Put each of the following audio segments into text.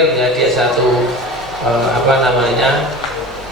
menjadi satu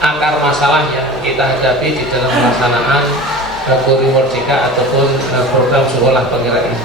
akar masalah yang kita hadapi di dalam pelaksanaan Guru Merdeka ataupun program sekolah penggerak ini.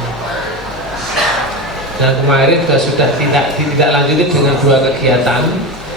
Dan kemarin sudah ditindaklanjuti dengan 2 kegiatan,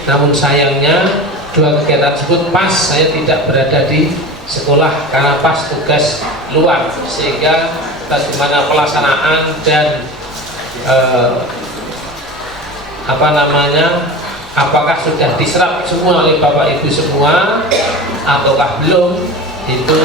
namun sayangnya 2 kegiatan tersebut pas saya tidak berada di sekolah karena pas tugas luar, sehingga bagaimana pelaksanaan dan apakah sudah diserap semua oleh Bapak Ibu semua ataukah belum, itu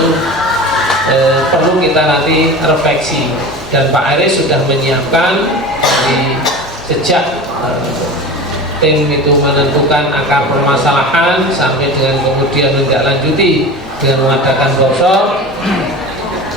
perlu kita nanti refleksi. Dan Pak Aris sudah menyiapkan sejak tim itu menentukan akar permasalahan sampai dengan kemudian menindaklanjuti dengan mengadakan workshop.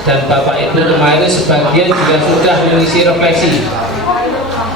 Dan Bapak Ibu kemarin sebagian juga sudah mengisi refleksi.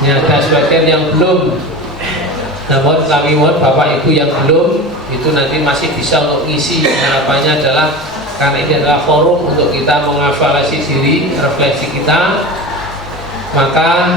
Ada sebagian yang belum, namun kami mohon Bapak Ibu yang belum itu nanti masih bisa untuk ngisi. Harapannya adalah karena ini adalah forum untuk kita mengevaluasi diri, refleksi kita, maka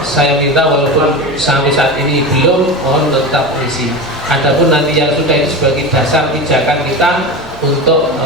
saya minta walaupun sampai saat ini belum, mohon tetap ngisi. Adapun nanti yang sudah itu sebagai dasar pijakan kita untuk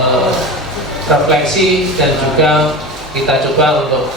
refleksi dan juga kita coba untuk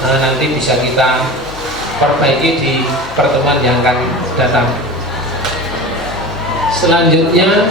nanti bisa kita perbaiki di pertemuan yang akan datang. Selanjutnya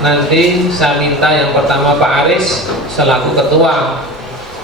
nanti saya minta yang pertama Pak Aris selaku ketua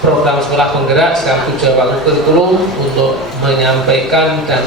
program sekolah penggerak sekaligus Jawa Kurikulum untuk menyampaikan dan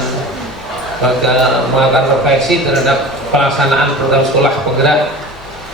melakukan refleksi terhadap pelaksanaan program sekolah penggerak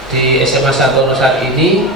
di SMA 1 Wonosari ini.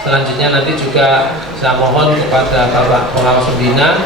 Selanjutnya nanti juga saya mohon kepada Bapak Pengawas Pembina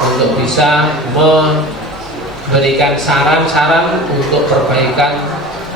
untuk bisa memberikan saran-saran untuk perbaikan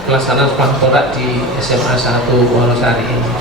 pelaksanaan sekolah penggerak di SMA 1 Wonosari ini.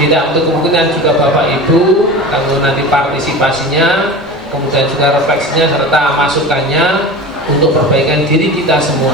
Tidak untuk kemungkinan juga Bapak Ibu, kalau nanti partisipasinya, kemudian juga refleksinya serta masukannya untuk perbaikan diri kita semua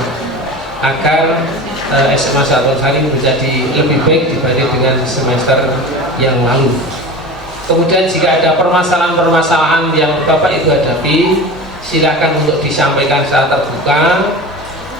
agar SMA 1 Wonosari menjadi lebih baik dibanding dengan semester yang lalu. Kemudian jika ada permasalahan-permasalahan yang Bapak Ibu hadapi, silakan untuk disampaikan secara terbuka,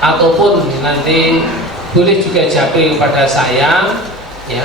ataupun nanti boleh juga japri kepada saya, ya,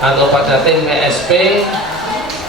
atau pada tim PSP.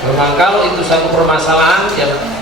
Memang kalau itu satu permasalahan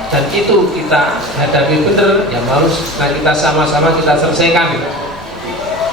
dan itu kita hadapi benar, ya harus kita sama-sama kita selesaikan.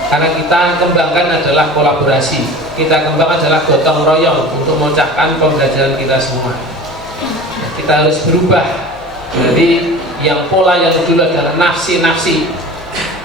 Karena kita kembangkan adalah kolaborasi, kita kembangkan adalah gotong royong untuk memecahkan pembelajaran kita semua. Kita harus berubah dari yang pola yang dulu adalah nafsi-nafsi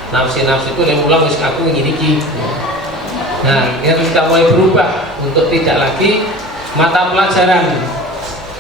itu yang ulang wis aku ngiriki. Nah, ini harus kita mulai berubah untuk tidak lagi mata pelajaran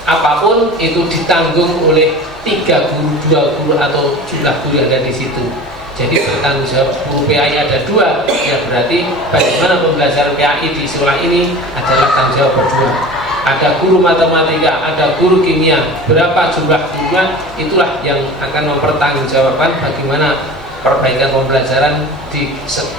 apapun itu ditanggung oleh 3 guru, 2 guru atau jumlah guru yang ada di situ. Jadi bertanggung jawab guru PAI ada 2, ya berarti bagaimana pembelajaran PAI di sekolah ini adalah tanggung jawab berdua. Ada guru matematika, ada guru kimia, berapa jumlah gurunya, itulah yang akan mempertanggungjawabkan bagaimana perbaikan pembelajaran di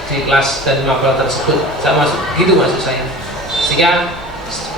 kelas dan masalah tersebut. Sama gitu maksud saya. Sehingga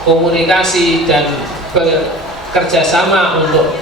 komunikasi dan bekerjasama untuk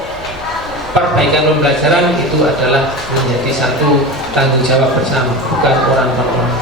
perbaikan pembelajaran itu adalah menjadi satu tanggung jawab bersama, bukan orang per orang.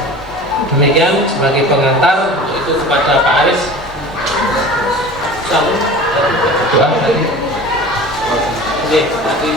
Demikian sebagai pengantar untuk itu kepada Pak Aris. Selalu berdoa tadi. Oke, nanti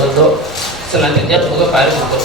untuk selanjutnya semoga Pak Aris untuk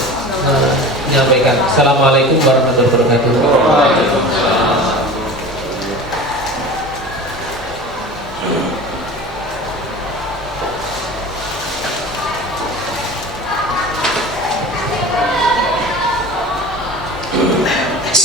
menyampaikan. Assalamualaikum warahmatullahi wabarakatuh.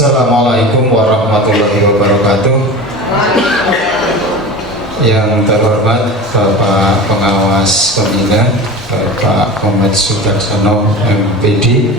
Assalamualaikum warahmatullahi wabarakatuh. Yang terhormat Bapak Pengawas Pembina, Bapak Muhammad Sudarsono MPD.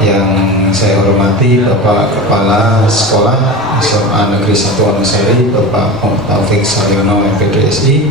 Yang saya hormati Bapak Kepala Sekolah SMA Negeri 1 Wonosari, Bapak Taufik Salyono MPDSI,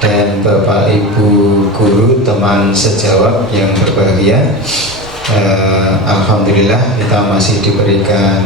dan Bapak Ibu Guru, teman sejawat yang berbahagia. Alhamdulillah kita masih diberikan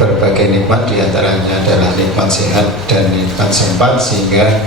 berbagai nikmat, diantaranya adalah nikmat sehat dan nikmat sempat, sehingga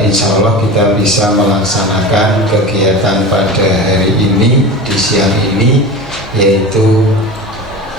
insya Allah kita bisa melaksanakan kegiatan pada hari ini di siang ini, yaitu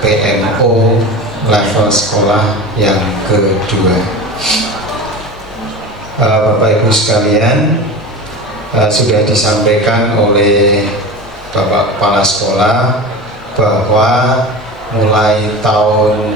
PMO level sekolah yang kedua. Bapak Ibu sekalian, sudah disampaikan oleh Bapak Kepala Sekolah bahwa mulai tahun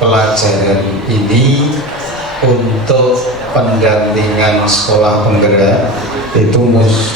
pelajaran ini untuk pendampingan sekolah penggerak itu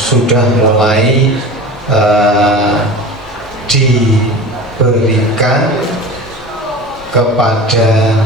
sudah mulai diberikan kepada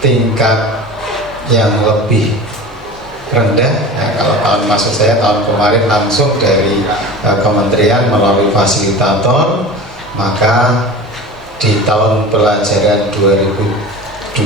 tingkat yang lebih rendah. Kalau maksud saya tahun kemarin langsung dari kementerian melalui fasilitator, maka di tahun pelajaran 2023-24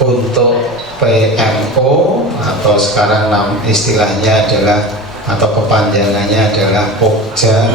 untuk PMO atau sekarang istilahnya adalah atau kepanjangannya adalah Pokja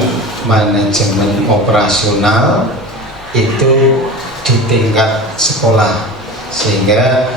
Manajemen Operasional, itu di tingkat sekolah, sehingga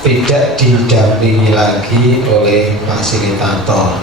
tidak didampingi lagi oleh fasilitator.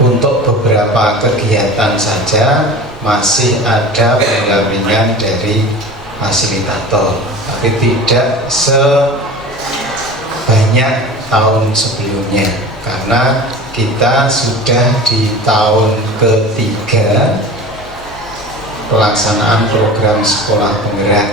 Untuk beberapa kegiatan saja masih ada pendampingan dari fasilitator, tapi tidak sebanyak tahun sebelumnya, karena kita sudah di tahun ketiga pelaksanaan program sekolah penggerak.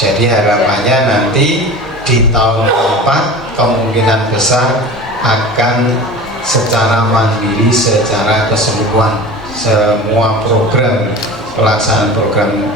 Jadi harapannya nanti di tahun keempat kemungkinan besar akan secara mandiri, secara keseluruhan semua program pelaksanaan program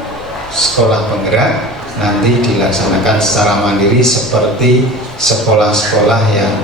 sekolah penggerak nanti dilaksanakan secara mandiri seperti sekolah-sekolah yang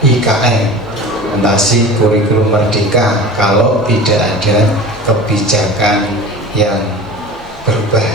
IKM, implementasi kurikulum merdeka, kalau tidak ada kebijakan yang berubah.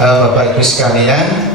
Bapak Ibu sekalian,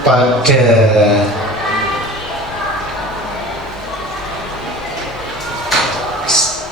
pada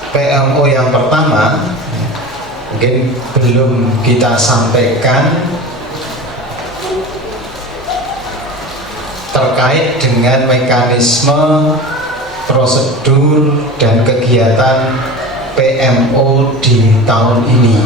PMO yang pertama mungkin belum kita sampaikan terkait dengan mekanisme, prosedur dan kegiatan PMO di tahun ini.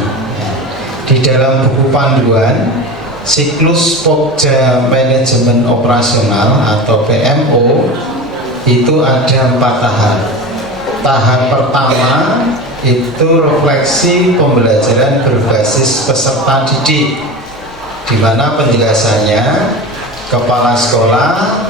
Di dalam buku panduan siklus Pokja Manajemen Operasional atau PMO itu ada 4 tahap. Tahap pertama itu refleksi pembelajaran berbasis peserta didik, di mana penjelasannya kepala sekolah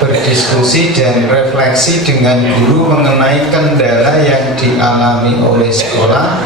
berdiskusi dan refleksi dengan guru mengenai kendala yang dialami oleh sekolah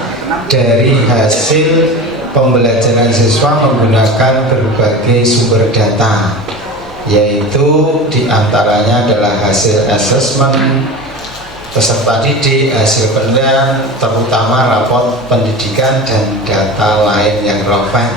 dari hasil pembelajaran siswa menggunakan berbagai sumber data, yaitu diantaranya adalah hasil asesmen peserta didik, hasil penilaian, terutama raport pendidikan dan data lain yang relevan.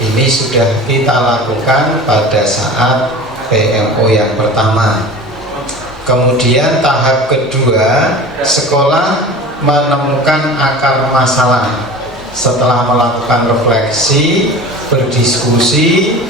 Ini sudah kita lakukan pada saat PMO yang pertama. Kemudian tahap kedua, sekolah menemukan akar masalah. Setelah melakukan refleksi, berdiskusi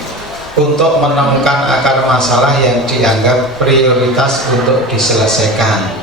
untuk menemukan akar masalah yang dianggap prioritas untuk diselesaikan.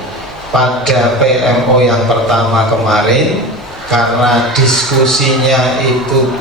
Pada PMO yang pertama kemarin, karena diskusinya itu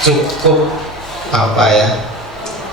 cukup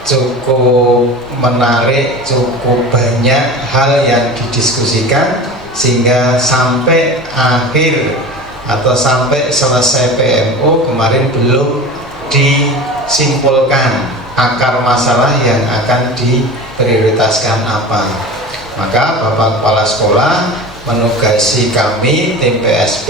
cukup menarik, cukup banyak hal yang didiskusikan, sehingga sampai akhir atau sampai selesai PMO kemarin belum disimpulkan akar masalah yang akan diprioritaskan apa. Maka Bapak Kepala Sekolah menugasi kami tim PSP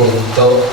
untuk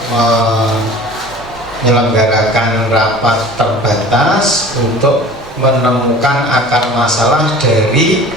menyelenggarakan rapat terbatas untuk menemukan akar masalah dari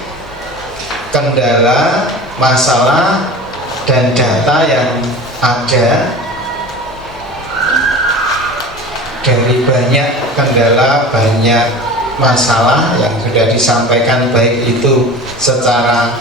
kendala, masalah dan data yang ada. Dari banyak kendala, banyak masalah yang sudah disampaikan, baik itu secara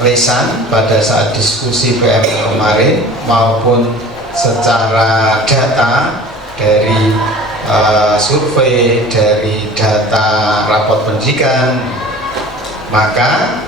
lisan pada saat diskusi PM kemarin maupun secara data dari survei, dari data rapot pendidikan. Maka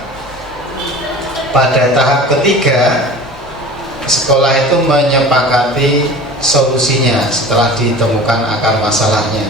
pada tahap ketiga sekolah itu menyepakati solusinya setelah ditemukan akar masalahnya.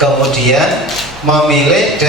Kemudian memilih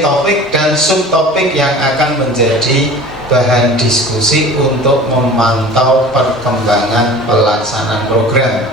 topik dan subtopik yang akan menjadi bahan diskusi untuk memantau perkembangan pelaksanaan program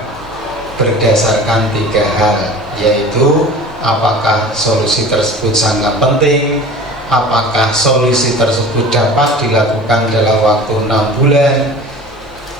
berdasarkan 3 hal, yaitu apakah solusi tersebut sangat penting, apakah solusi tersebut dapat dilakukan dalam waktu 6 bulan,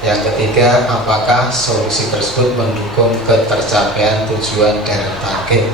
yang ketiga apakah solusi tersebut mendukung ketercapaian tujuan dan target.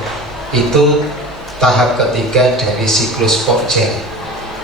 Itu tahap ketiga dari siklus Pokja.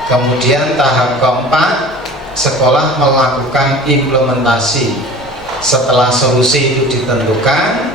Kemudian tahap keempat, sekolah melakukan implementasi. Setelah solusi itu ditentukan,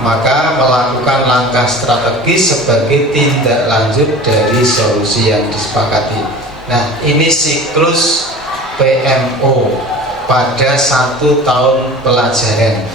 maka melakukan langkah strategis sebagai tindak lanjut dari solusi yang disepakati. Nah, ini siklus PMO pada 1 tahun pelajaran,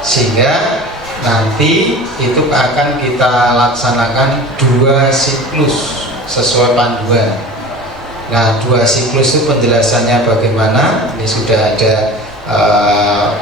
sehingga nanti itu akan kita laksanakan 2 siklus sesuai panduan. Nah, 2 siklus itu penjelasannya bagaimana? Ini sudah ada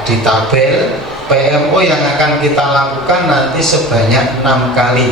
di tabel. PMO yang akan kita lakukan nanti sebanyak 6 kali.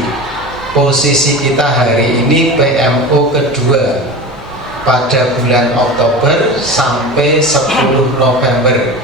Posisi kita hari ini PMO kedua pada bulan Oktober sampai 10 November.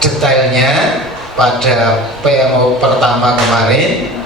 Detailnya pada PMO pertama kemarin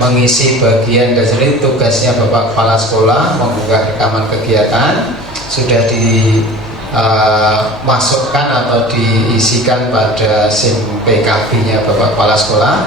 mengisi bagian dari tugasnya Bapak Kepala Sekolah mengunggah rekaman kegiatan, sudah dimasukkan atau diisikan pada SIM PKB-nya Bapak Kepala Sekolah.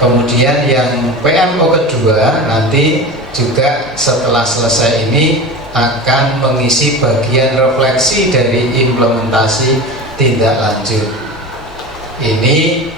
Kemudian yang PMO kedua nanti juga setelah selesai ini akan mengisi bagian refleksi dari implementasi tindak lanjut. Ini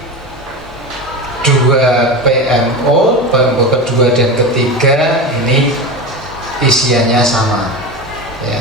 2 PMO kedua dan ketiga ini isiannya sama, ya.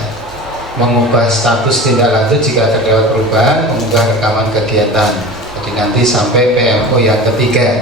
Mengubah status tindak lanjut jika terdapat perubahan, mengubah rekaman kegiatan. Jadi nanti sampai PMO yang ketiga.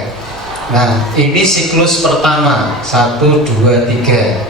Nah, ini siklus pertama 1, 2, 3.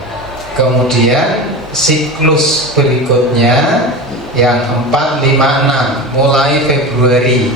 Kemudian siklus berikutnya yang 4, 5, 6 mulai Februari.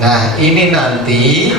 Nah, ini nanti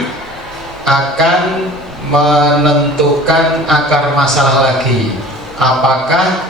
akan menentukan akar masalah lagi. Apakah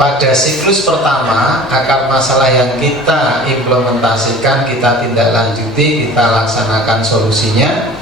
pada siklus pertama akar masalah yang kita implementasikan, kita tindak lanjuti, kita laksanakan solusinya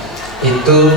itu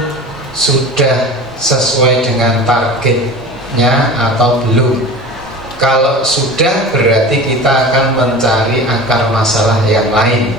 sudah sesuai dengan targetnya atau belum? Kalau sudah, berarti kita akan mencari akar masalah yang lain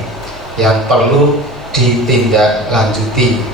yang perlu ditindaklanjuti,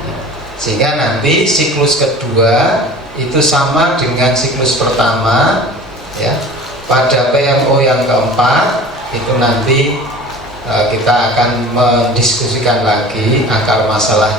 sehingga nanti siklus kedua itu sama dengan siklus pertama, ya. Pada PMO yang keempat itu nanti kita akan mendiskusikan lagi akar masalah,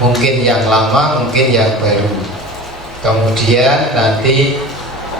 mungkin yang lama, mungkin yang baru. Kemudian nanti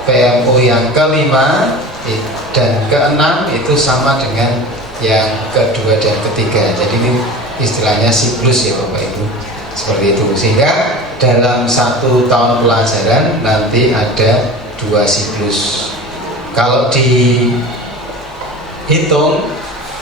PMO yang kelima dan keenam itu sama dengan yang kedua dan ketiga. Jadi ini istilahnya siklus, ya Bapak Ibu, seperti itu. Sehingga dalam 1 tahun pelajaran nanti ada 2 siklus. Kalau dihitung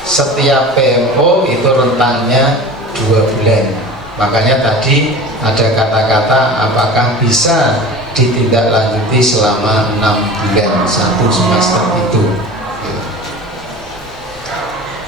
setiap PMO itu rentangnya 2 bulan. Makanya tadi ada kata-kata apakah bisa ditindaklanjuti selama 6 bulan 1 semester itu.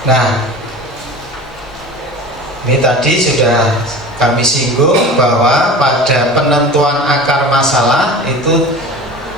Nah, ini tadi sudah kami singgung bahwa pada penentuan akar masalah itu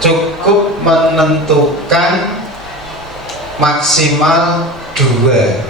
cukup menentukan maksimal 2,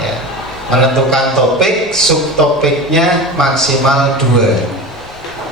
ya. Menentukan topik, subtopiknya maksimal 2.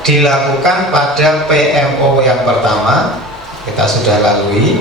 Dilakukan pada PMO yang pertama, kita sudah lalui,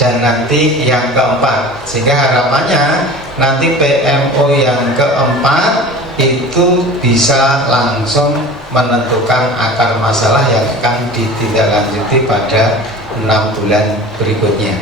dan nanti yang keempat. Sehingga harapannya nanti PMO yang keempat itu bisa langsung menentukan akar masalah yang akan ditindaklanjuti pada 6 bulan berikutnya.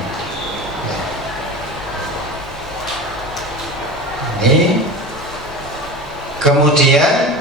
ini. Kemudian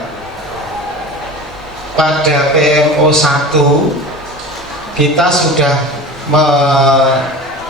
pada PMO 1 kita sudah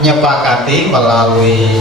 menyepakati melalui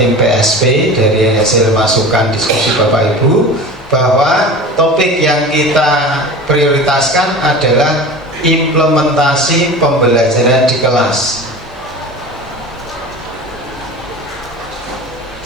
tim PSP dari hasil masukan diskusi Bapak Ibu bahwa topik yang kita prioritaskan adalah implementasi pembelajaran di kelas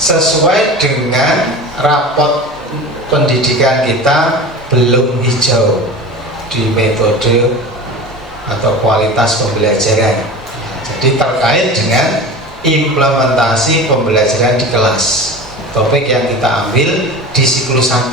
sesuai dengan raport pendidikan kita belum hijau di metode atau kualitas pembelajaran. Jadi terkait dengan implementasi pembelajaran di kelas, topik yang kita ambil di siklus 1.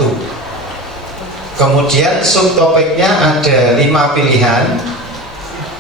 Kemudian subtopiknya ada 5 pilihan.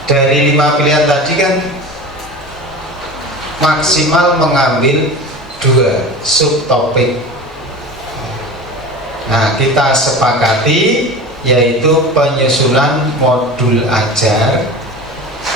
Dari 5 pilihan tadi kan maksimal mengambil 2 subtopik. Nah, kita sepakati yaitu penyusunan modul ajar,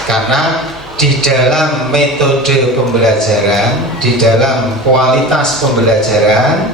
karena di dalam metode pembelajaran, di dalam kualitas pembelajaran,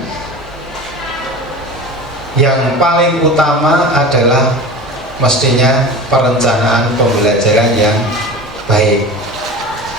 yang paling utama adalah mestinya perencanaan pembelajaran yang baik.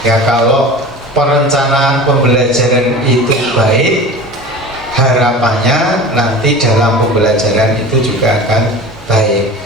Ya, kalau perencanaan pembelajaran itu baik, harapannya nanti dalam pembelajaran itu juga akan baik.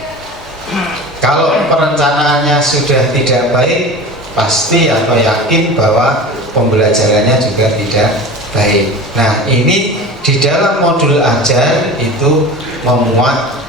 Kalau perencanaannya sudah tidak baik, pasti atau yakin bahwa pembelajarannya juga tidak baik. Nah, ini di dalam modul ajar itu memuat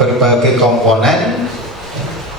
berbagai komponen.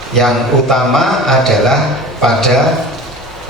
Yang utama adalah pada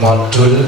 model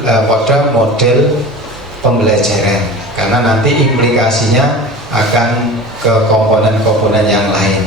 pembelajaran, karena nanti implikasinya akan ke komponen-komponen yang lain.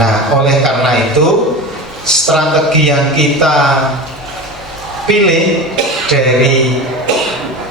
Nah, oleh karena itu strategi yang kita pilih dari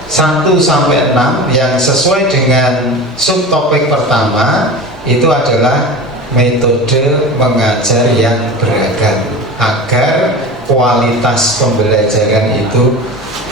1 sampai 6 yang sesuai dengan subtopik pertama itu adalah metode mengajar yang beragam, agar kualitas pembelajaran itu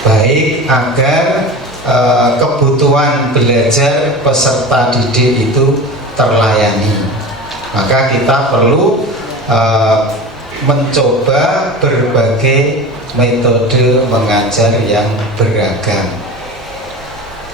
baik, agar kebutuhan belajar peserta didik itu terlayani. Maka kita perlu mencoba berbagai metode mengajar yang beragam.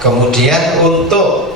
Kemudian untuk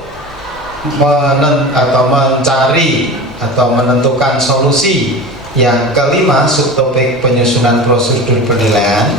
mencari atau menentukan solusi yang kelima, subtopik penyusunan prosedur penilaian,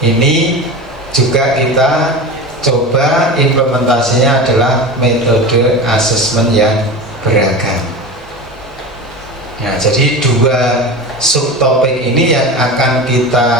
ini juga kita coba implementasinya adalah metode asesmen yang beragam. Nah, jadi 2 subtopik ini yang akan kita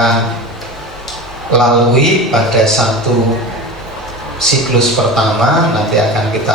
lalui pada 1 siklus pertama. Nanti akan kita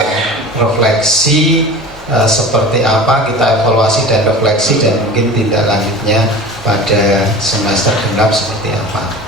refleksi seperti apa, kita evaluasi dan refleksi, dan mungkin tindak lanjutnya pada semester genap seperti apa.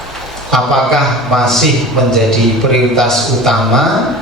Apakah masih menjadi prioritas utama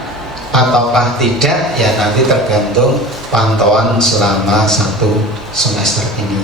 ataukah tidak, ya nanti tergantung pantauan selama 1 semester ini.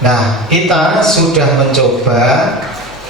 Nah, kita sudah mencoba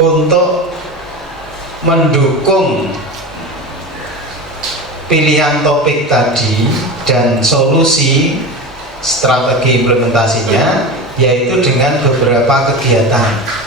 untuk mendukung pilihan topik tadi dan solusi strategi implementasinya, yaitu dengan beberapa kegiatan.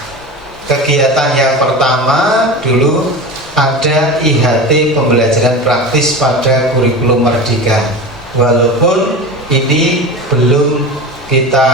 Kegiatan yang pertama dulu ada IHT pembelajaran praktis pada kurikulum Merdeka. Walaupun ini belum kita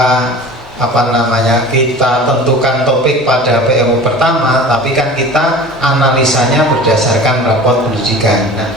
kita tentukan topik pada PMU pertama, tapi kan kita analisanya berdasarkan raport pendidikan. Nah,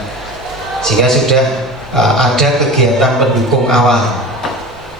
sehingga sudah ada kegiatan pendukung awal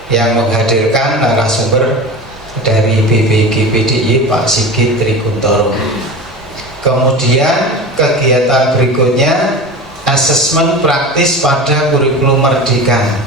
yang menghadirkan narasumber dari BPGPDY Pak Sigit Trikuntoro. Kemudian kegiatan berikutnya asesmen praktis pada kurikulum Merdeka.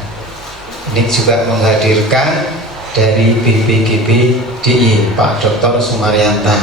Ini juga menghadirkan dari BPGPDY Pak Dr. Sumaryanta.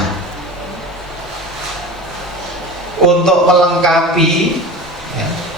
Untuk melengkapi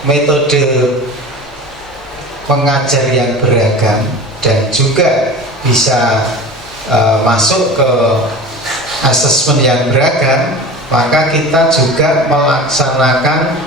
metode mengajar yang beragam dan juga bisa masuk ke asesmen yang beragam, maka kita juga melaksanakan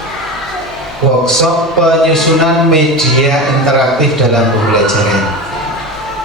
workshop penyusunan media interaktif dalam pembelajaran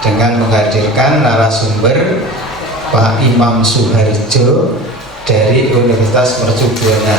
dengan menghadirkan narasumber Pak Imam Suharjo dari Universitas Mercu Buana,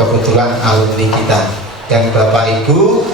kebetulan alumni kita. Dan Bapak Ibu,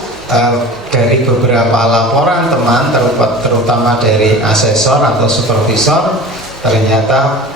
dari beberapa laporan teman, terutama dari asesor atau supervisor, ternyata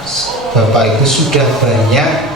Bapak Ibu sudah banyak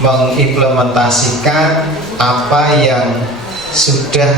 mengimplementasikan apa yang sudah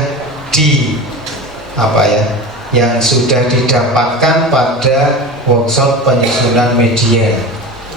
yang sudah didapatkan pada workshop penyusunan media.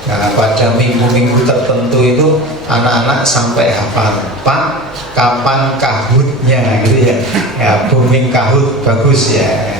Nah, pada minggu-minggu tertentu itu anak-anak sampai hafal, Pak, kapan kahutnya gitu ya. Ya, booming kahut bagus ya.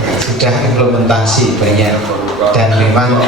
Ya, sudah implementasi banyak dan memang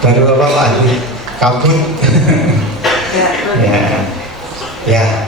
baru apa Pak? Kabut. ya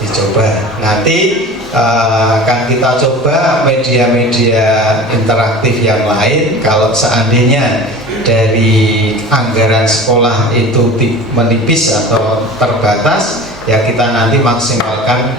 dicoba. Nanti akan kita coba media-media interaktif yang lain. Kalau seandainya dari anggaran sekolah itu menipis atau terbatas, ya kita nanti maksimalkan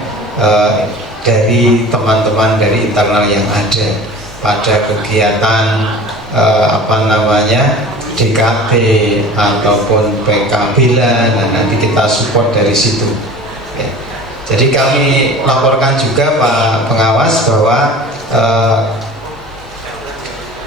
dari teman-teman dari internal yang ada pada kegiatan DKT ataupun PK-Bila. Nah, nanti kita support dari situ ya. Jadi kami laporkan juga Pak Pengawas bahwa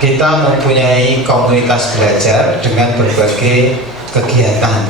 kita mempunyai komunitas belajar dengan berbagai kegiatan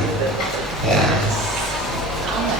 ya.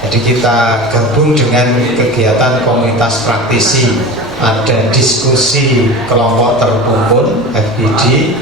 Jadi kita gabung dengan kegiatan komunitas praktisi, ada diskusi kelompok terkumpul FPD,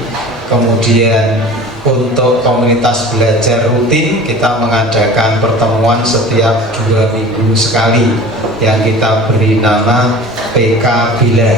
kemudian untuk komunitas belajar rutin kita mengadakan pertemuan setiap 2 minggu sekali yang kita beri nama PK Bila,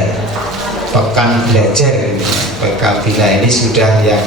Pekan Belajar. PK Bila ini sudah yang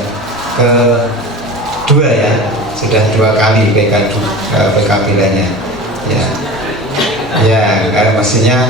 kedua ya, sudah 2 kali PK Bilanya mestinya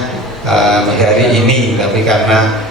hari ini, tapi karena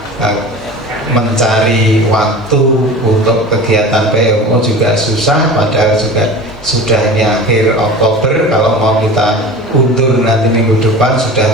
mencari waktu untuk kegiatan PMO juga susah, padahal juga sudah ini akhir Oktober. Kalau mau kita undur nanti minggu depan sudah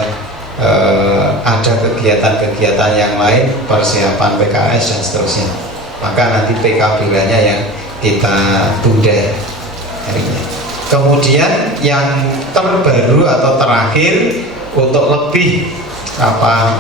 ada kegiatan-kegiatan yang lain, persiapan PKS dan seterusnya, maka nanti PK Bilanya yang kita tunda harinya. Kemudian yang terbaru atau terakhir, untuk lebih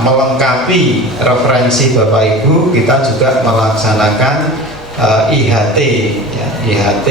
melengkapi referensi Bapak Ibu, kita juga melaksanakan IHT ya, IHT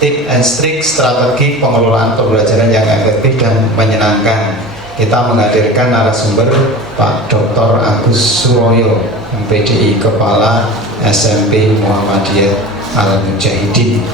Tip and Trik Strategi Pengelolaan Pembelajaran yang Efektif dan Menyenangkan. Kita menghadirkan narasumber Pak Dr. Agus Suroyo, MPDI, Kepala SMP Muhammadiyah Al-Mujahidin.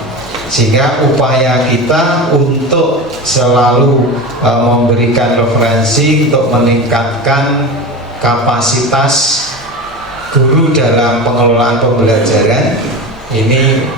Sehingga upaya kita untuk selalu memberikan referensi untuk meningkatkan kapasitas guru dalam pengelolaan pembelajaran ini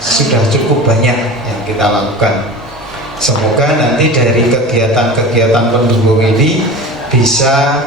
sudah cukup banyak yang kita lakukan. Semoga nanti dari kegiatan-kegiatan pendukung ini bisa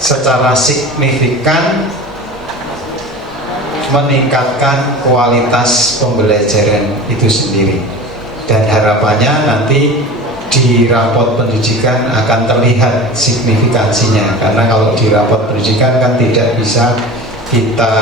secara signifikan meningkatkan kualitas pembelajaran itu sendiri, dan harapannya nanti di rapot pendidikan akan terlihat signifikansinya. Karena kalau di rapot pendidikan kan tidak bisa kita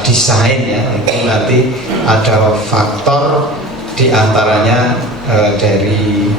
desain ya, itu nanti ada faktor diantaranya dari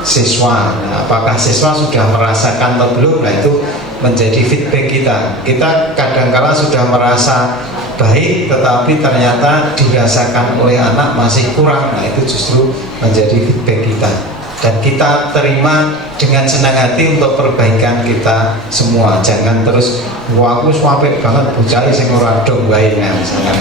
siswa. Nah, apakah siswa sudah merasakan atau belum? Nah, itu menjadi feedback kita. Kita kadang-kala sudah merasa baik, tetapi ternyata dirasakan oleh anak masih kurang. Nah, itu justru menjadi feedback kita, dan kita terima dengan senang hati untuk perbaikan kita semua. Jangan terus wah aku apik banget bocah sing ora dong bae, misalkan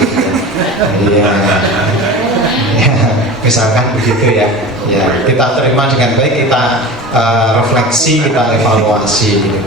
iya misalkan begitu ya. Ya, kita terima dengan baik, kita refleksi, kita evaluasi gitu.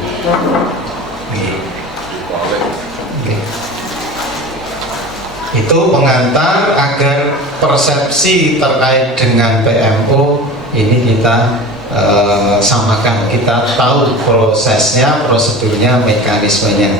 Itu pengantar agar persepsi terkait dengan PMO ini kita samakan, kita tahu prosesnya, prosedurnya, mekanismenya.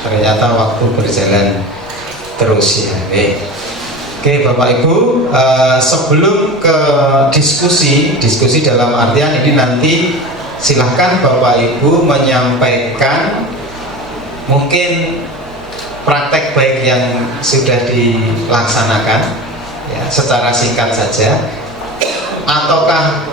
Ternyata waktu berjalan terus ya. Oke Bapak Ibu, sebelum ke diskusi dalam artian ini nanti silahkan Bapak Ibu menyampaikan mungkin praktek baik yang sudah dilaksanakan ya, secara singkat saja, ataukah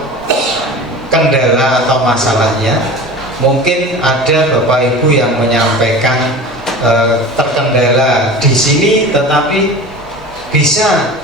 kendala atau masalahnya. Mungkin ada Bapak Ibu yang menyampaikan terkendala di sini tetapi bisa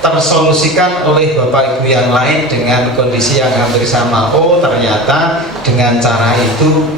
tersolusikan oleh Bapak Ibu yang lain dengan kondisi yang hampir sama. Oh ternyata dengan cara itu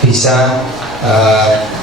bisa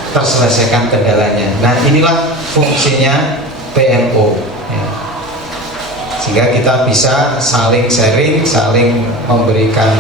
terselesaikan kendalanya. Nah inilah fungsinya PMO ya. Sehingga kita bisa saling sharing, saling memberikan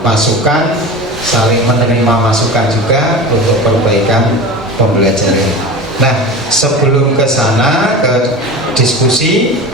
masukan, saling menerima masukan juga untuk perbaikan pembelajaran. Nah, sebelum ke sana, ke diskusi,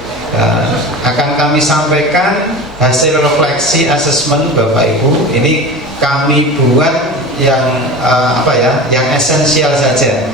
akan kami sampaikan hasil refleksi asesmen Bapak Ibu. Ini kami buat yang yang esensial saja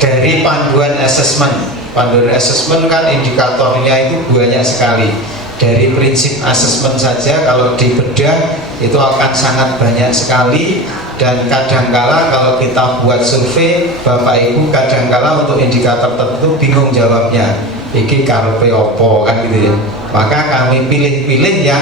dari panduan asesmen. Panduan asesmen kan indikatornya itu banyak sekali. Dari prinsip asesmen saja kalau dibedah itu akan sangat banyak sekali. Dan kadangkala kalau kita buat survei Bapak Ibu kadangkala untuk indikator tertentu bingung jawabnya, iki karepe opo kan gitu ya. Maka kami pilih-pilih yang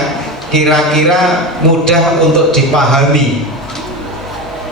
kira-kira mudah untuk dipahami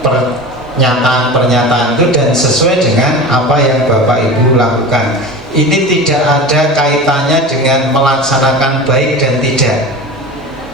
pernyataan-pernyataan itu dan sesuai dengan apa yang Bapak Ibu lakukan. Ini tidak ada kaitannya dengan melaksanakan baik dan tidak.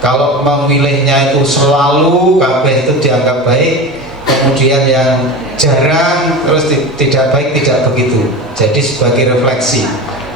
Kalau memilihnya itu selalu kabeh itu dianggap baik, kemudian yang jarang terus tidak baik, tidak begitu. Jadi sebagai refleksi.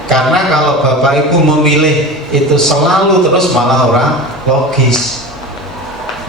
Karena kalau Bapak Ibu memilih itu selalu terus malah orang logis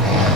ya.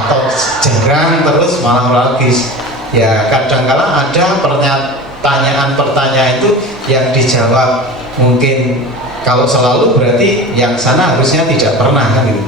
Atau jarang terus malah logis. Ya kadang-kala ada pertanyaan-pertanyaan itu yang dijawab mungkin kalau selalu berarti yang sana harusnya tidak pernah kan gitu.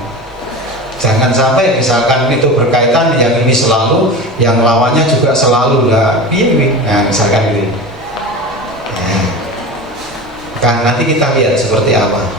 Jangan sampai misalkan itu berkaitan yang ini selalu, yang lawannya juga selalu lah. Nah misalkan gitu. Nah, kan nanti kita lihat seperti apa.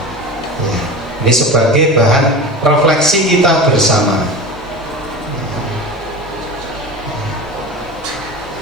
Ya, ini sebagai bahan refleksi kita bersama.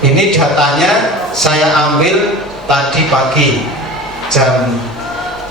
Ini datanya saya ambil tadi pagi jam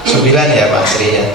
9 ya Pak Sri ya.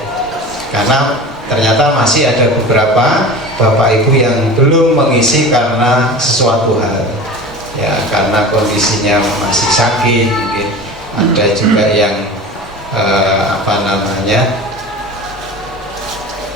Karena ternyata masih ada beberapa Bapak Ibu yang belum mengisi karena sesuatu hal. Ya, karena kondisinya masih sakit, mungkin ada juga yang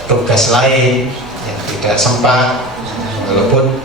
tugas lain yang tidak sempat, walaupun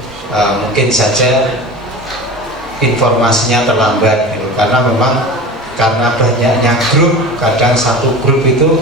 mungkin saja informasinya terlambat gitu. Karena memang karena banyaknya grup, kadang satu grup itu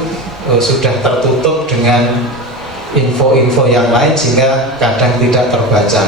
sudah tertutup dengan info-info yang lain sehingga kadang tidak terbaca.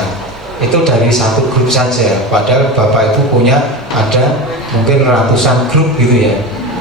Itu dari satu grup saja, padahal Bapak Ibu punya ada mungkin ratusan grup gitu ya.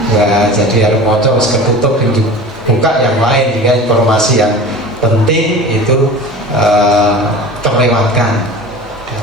Ya jadi harus mau ketutup itu buka yang lain sehingga informasi yang penting itu terlewatkan,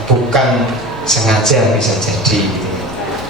bukan sengaja bisa jadi gitu.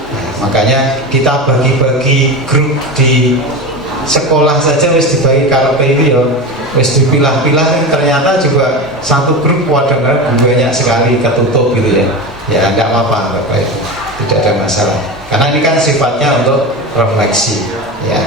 Nah, makanya kita bagi-bagi grup di sekolah saja wis dibagi karepe itu ya wis dipilah-pilah kan ternyata juga satu grup wadah banyak sekali ketutup gitu ya. Ya enggak apa-apa Bapak Ibu, tidak ada masalah. Karena ini kan sifatnya untuk refleksi ya.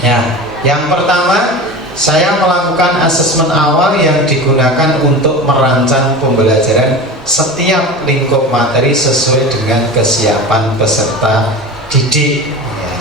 Ya, yang pertama saya melakukan asesmen awal yang digunakan untuk merancang pembelajaran setiap lingkup materi sesuai dengan kesiapan peserta didik ya.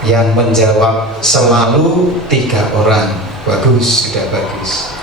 Yang menjawab selalu 3 orang, bagus, sudah bagus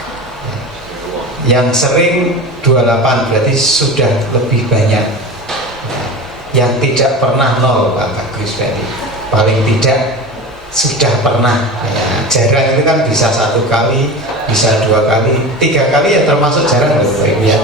ya. Yang sering 28 berarti sudah lebih banyak ya. Yang tidak pernah 0, bagus berarti paling tidak sudah pernah ya. Jarang itu kan bisa 1 kali, bisa 2 kali, 3 kali ya termasuk jarang loh ya.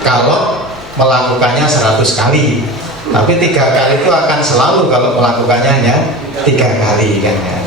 Kalau melakukannya 100 kali, tapi 3 kali itu akan selalu kalau melakukannya hanya 3 kali kan ya.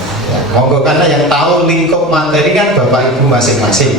Monggo karena yang tahu lingkup materi kan Bapak Ibu masing-masing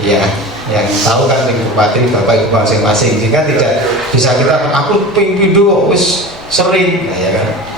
ya, yang tahu kan lingkup materi Bapak Ibu masing-masing, jika tidak bisa kita aku ping video wis sering ya kan.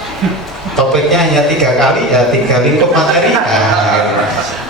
topiknya hanya 3 kali, ya 3 lingkup materi.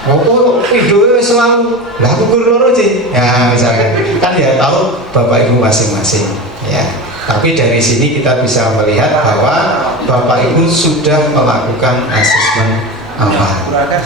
Oh, video selalu lah aku guru loro sih. Ya misalkan kan ya tahu Bapak Ibu masing-masing ya. Tapi dari sini kita bisa melihat bahwa Bapak Ibu sudah melakukan asesmen awal. Ya.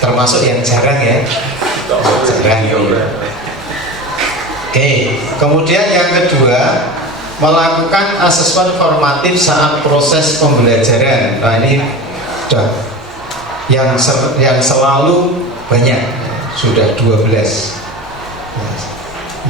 Termasuk yang jarang ya. Jarang ya. Oke, kemudian yang kedua, melakukan asesmen formatif saat proses pembelajaran. Nah ini sudah yang selalu banyak, sudah 12.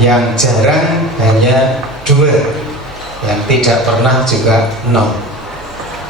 Yang jarang hanya 2, yang tidak pernah juga 0.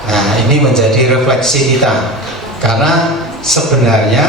Nah ini menjadi refleksi kita, karena sebenarnya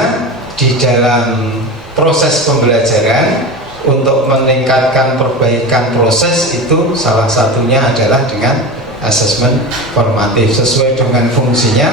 di dalam proses pembelajaran untuk meningkatkan perbaikan proses itu salah satunya adalah dengan asesmen formatif. Sesuai dengan fungsinya,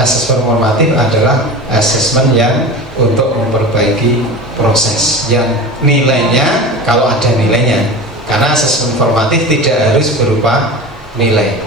asesmen formatif adalah asesmen yang untuk memperbaiki proses, yang nilainya kalau ada nilainya, karena asesmen formatif tidak harus berupa nilai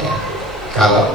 ya. Kalau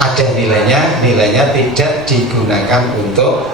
ada nilainya tidak digunakan untuk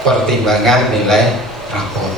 pertimbangan nilai rapor,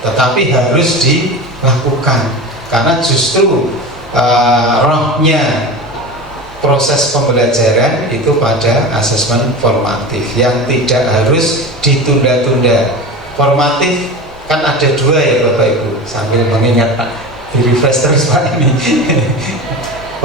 tetapi harus dilakukan, karena justru rohnya proses pembelajaran itu pada asesmen formatif yang tidak harus ditunda-tunda. Formatif kan ada 2 ya Bapak Ibu, sambil mengingat Pak, di refresh terus Pak ini.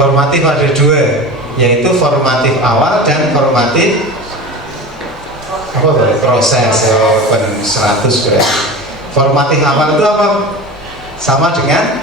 Formatif ada 2, yaitu formatif awal dan formatif apa proses. Open 100 berarti. Formatif awal itu apa? Sama dengan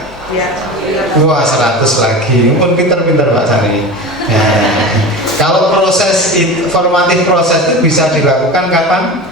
wah 100 lagi, pun pinter-pinter Pak Sani. Nah, kalau proses formatif proses itu bisa dilakukan kapan?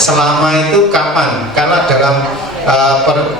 Selama itu kapan? Karena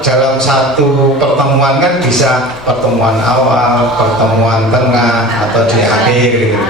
dalam satu pertemuan kan bisa pertemuan awal, pertemuan tengah, atau di akhir gitu.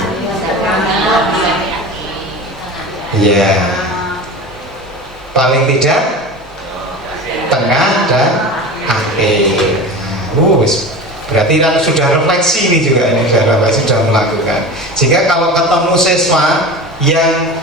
Ya, paling tidak tengah dan akhir. Berarti kan sudah refleksi ini juga, ini sudah melakukan. Sehingga kalau ketemu siswa yang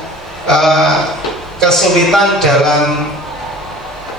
kesulitan dalam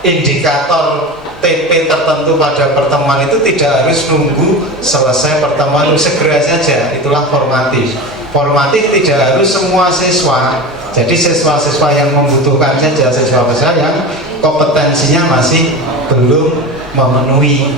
indikator TP tertentu pada pertemuan itu, tidak harus nunggu selesai pertemuan, segera saja. Itulah formatif. Formatif tidak harus semua siswa. Jadi siswa-siswa yang membutuhkan saja, siswa-siswa yang kompetensinya masih belum memenuhi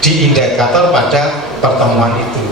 di indikator pada pertemuan itu,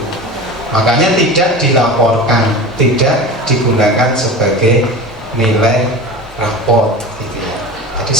makanya tidak dilaporkan, tidak digunakan sebagai nilai raport gitu ya. Jadi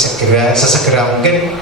sesegera mungkin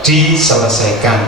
diselesaikan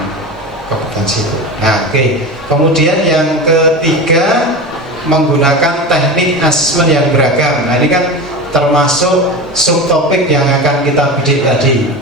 kompetensi itu. Nah, oke. Kemudian yang ketiga, menggunakan teknik asesmen yang beragam. Nah ini kan termasuk subtopik yang akan kita bidik tadi.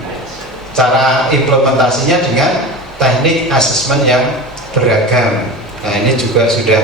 Cara implementasinya dengan teknik asesmen yang beragam. Nah ini juga sudah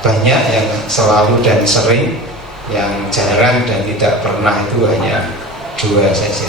banyak yang selalu dan sering, yang jarang dan tidak pernah itu hanya 2 saja.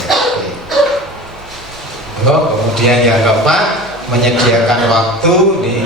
Kemudian yang keempat, menyediakan waktu. Ini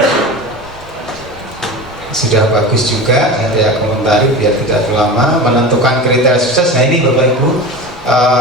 sudah bagus juga, saya tidak komentari biar tidak terlalu lama. Menentukan kriteria sukses. Nah ini Bapak Ibu,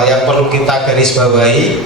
yang perlu kita garis bawahi,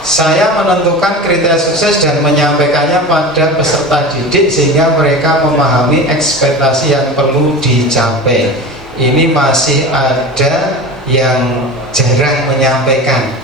saya menentukan kriteria sukses dan menyampaikannya pada peserta didik sehingga mereka memahami ekspektasi yang perlu dicapai. Ini masih ada yang jarang menyampaikan.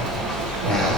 Nah,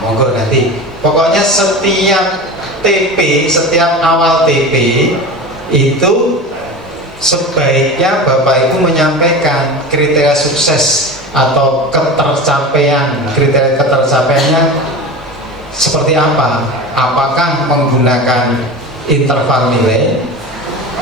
monggo nanti. Pokoknya setiap TP, setiap awal TP itu sebaiknya Bapak Ibu menyampaikan kriteria sukses atau ketercapaian. Kriteria ketercapaiannya seperti apa? Apakah menggunakan interval nilai,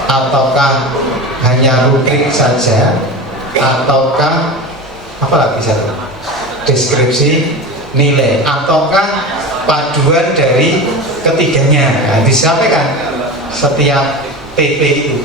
ataukah hanya rubrik saja, ataukah apa lagi satu? Deskripsi nilai, ataukah paduan dari ketiganya? Nah, disampaikan setiap TP itu.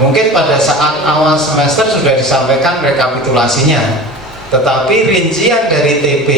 Mungkin pada saat awal semester sudah disampaikan rekapitulasinya, tetapi rincian dari TP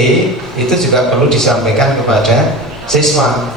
itu juga perlu disampaikan kepada siswa,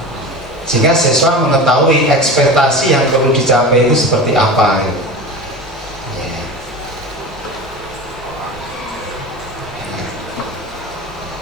sehingga siswa mengetahui ekspektasi yang perlu dicapai itu seperti apa gitu. Ya.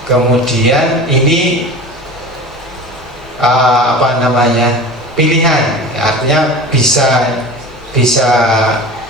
Kemudian ini pilihan, artinya bisa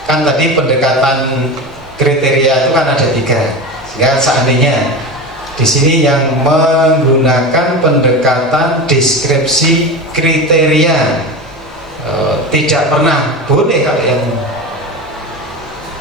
kan tadi pendekatan kriteria itu kan ada 3, sehingga seandainya di sini yang menggunakan pendekatan deskripsi kriteria tidak pernah boleh kalau yang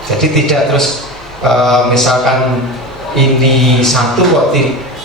jadi tidak terus misalkan ini satu kok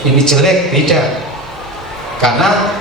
ini jelek, tidak, karena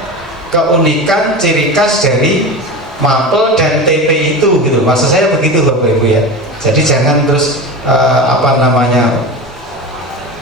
keunikan ciri khas dari mapel dan TP itu gitu, maksud saya begitu Bapak Ibu ya. Jadi jangan terus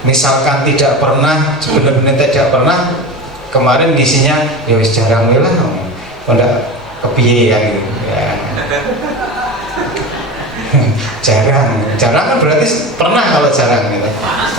misalkan tidak pernah, benar-benar tidak pernah, kemarin ngisinya ya wis jarang lah, ndak kepiye ya gitu ya. jarang kan berarti pernah kalau jarang gitu.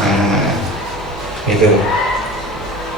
Nah, itu.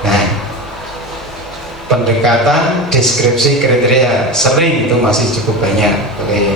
Nah, pendekatan deskripsi kriteria sering itu masih cukup banyak. Oke.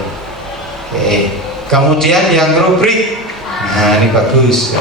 Kemudian yang rubrik, nah ini bagus.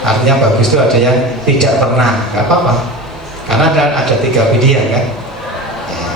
Artinya bagus itu ada yang tidak pernah, nggak apa-apa, karena ada 3 pilihan kan. Ya.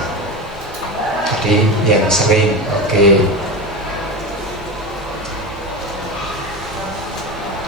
Jadi yang sering, oke.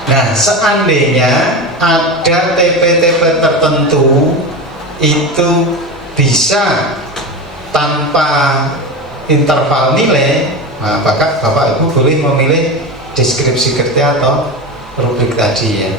Nah, seandainya ada TP-TP tertentu itu bisa tanpa interval nilai, nah, maka Bapak Ibu boleh memilih deskripsi kriteria atau rubrik tadi ya,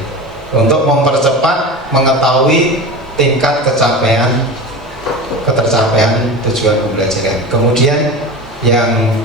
untuk mempercepat mengetahui tingkat ketercapaian tujuan pembelajaran. Kemudian yang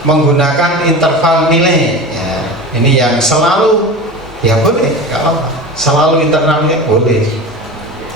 menggunakan interval nilai ya, ini yang selalu ya boleh, nggak apa-apa, selalu internal nilai boleh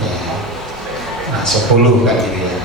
ya. Nah 10 kan gitu ya.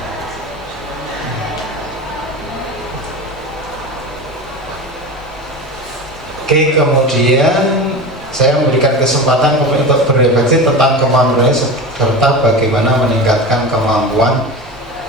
Oke, kemudian saya memberikan kesempatan untuk berefleksi tentang kemampuan serta bagaimana meningkatkan kemampuan.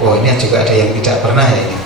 Oh, ini juga ada yang tidak pernah ya ini.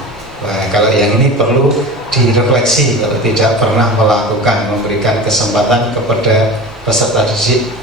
Wah, kalau yang ini perlu direfleksi kalau tidak pernah melakukan, memberikan kesempatan kepada peserta didik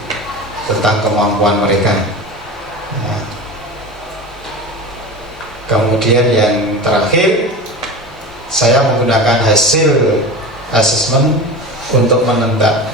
tentang kemampuan mereka. Nah, kemudian yang terakhir, saya menggunakan hasil asesmen untuk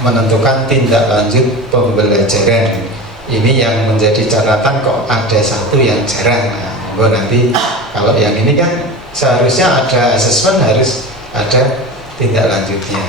menentukan tindak lanjut pembelajaran. Ini yang menjadi catatan, kok ada satu yang jarang. Nah, nanti kalau yang ini kan seharusnya ada asesmen, harus ada tindak lanjutnya.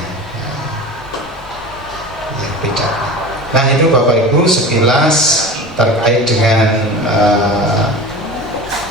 Ya beda. Nah itu Bapak Ibu sekilas terkait dengan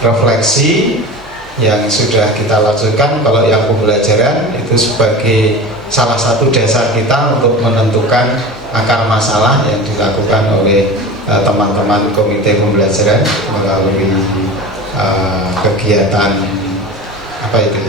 refleksi yang sudah kita lakukan. Kalau yang pembelajaran itu sebagai salah satu dasar kita untuk menentukan akar masalah yang dilakukan oleh teman-teman komite pembelajaran melalui kegiatan apa itu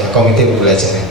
ya, komite pembelajaran.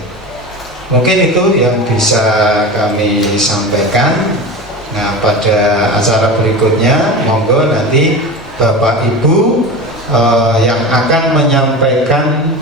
Mungkin itu yang bisa kami sampaikan. Nah, pada acara berikutnya monggo nanti Bapak Ibu yang akan menyampaikan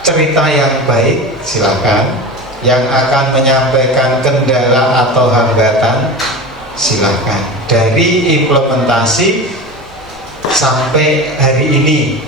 cerita yang baik silakan, yang akan menyampaikan kendala atau hambatan silakan, dari implementasi sampai hari ini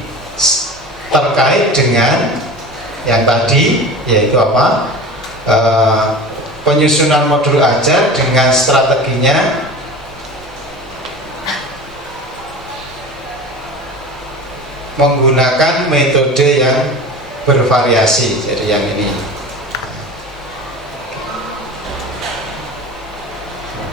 terkait dengan yang tadi, yaitu apa, penyusunan modul ajar dengan strateginya, menggunakan metode yang bervariasi. Jadi yang ini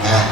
nah,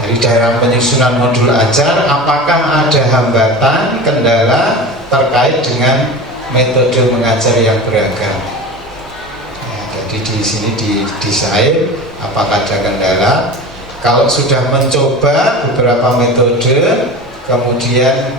dari dalam penyusunan modul ajar, apakah ada hambatan, kendala terkait dengan metode mengajar yang beragam. Nah, jadi di sini didesain apakah ada kendala. Kalau sudah mencoba beberapa metode, kemudian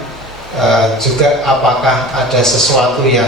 juga apakah ada sesuatu yang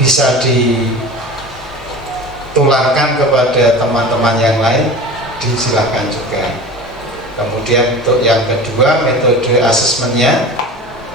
bisa ditularkan kepada teman-teman yang lain, disilahkan juga. Kemudian untuk yang kedua, metode asesmennya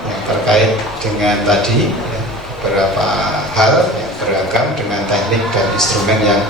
yang terkait dengan tadi ya, beberapa hal yang beragam dengan teknik dan instrumen yang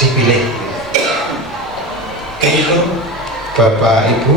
dipilih. Itu Bapak Ibu,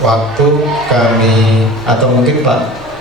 waktu kami atau mungkin Pak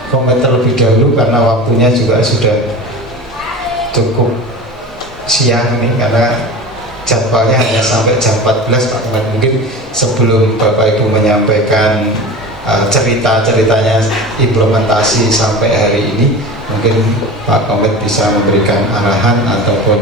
komen terlebih dahulu karena waktunya juga sudah cukup siang nih, karena jadwalnya hanya sampai jam 14 Pak Komet. Mungkin sebelum Bapak Ibu menyampaikan cerita-ceritanya implementasi sampai hari ini, mungkin Pak Komet bisa memberikan arahan ataupun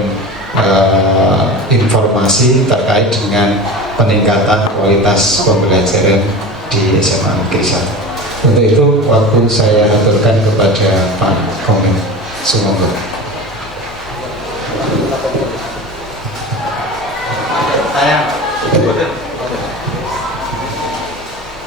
informasi terkait dengan peningkatan kualitas pembelajaran di SMA Negeri 1. Untuk itu waktu saya aturkan kepada Pak Komet. Semoga.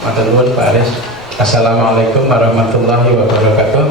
Matur nuwun Pak Aris. Assalamualaikum warahmatullahi wabarakatuh.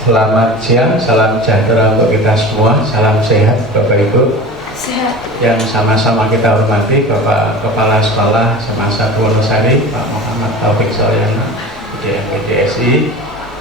Selamat siang, salam sejahtera untuk kita semua, salam sehat Bapak Ibu. Sehat. Yang sama-sama kita hormati Bapak Kepala Sekolah SMA 1 Wonosari, Pak Muhammad Taufik Solyana, PDSI,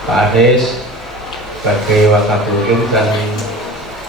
Pak Aris, sebagai Wakabulum dan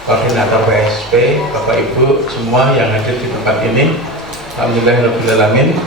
Koordinator PSP, Bapak Ibu semua yang hadir di tempat ini. Alhamdulillahirrahmanirrahim.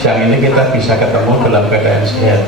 Siang ini kita bisa ketemu dalam keadaan sehat.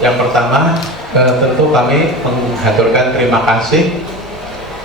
Yang pertama, tentu kami mengaturkan terima kasih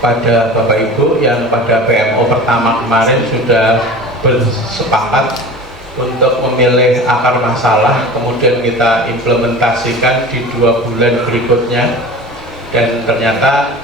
pada Bapak Ibu yang pada PMO pertama kemarin sudah bersepakat untuk memilih akar masalah, kemudian kita implementasikan di 2 bulan berikutnya, dan ternyata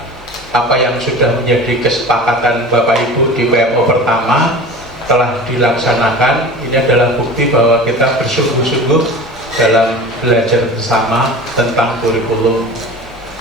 apa yang sudah menjadi kesepakatan Bapak Ibu di PMO pertama telah dilaksanakan. Ini adalah bukti bahwa kita bersungguh-sungguh dalam belajar bersama tentang kurikulum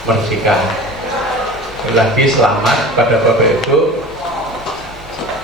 Merdeka. Lagi selamat pada Bapak Ibu.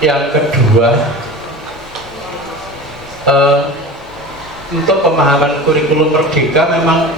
Yang kedua, untuk pemahaman kurikulum Merdeka memang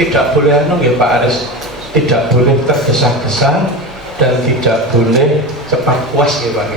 tidak boleh ya Pak Aris, tidak boleh tergesa-gesa dan tidak boleh cepat puas ya Pak.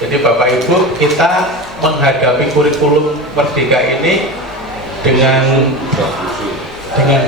Jadi Bapak Ibu, kita menghadapi kurikulum Merdeka ini dengan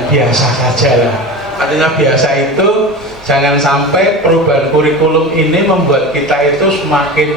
biasa saja lah. Artinya biasa itu jangan sampai perubahan kurikulum ini membuat kita itu semakin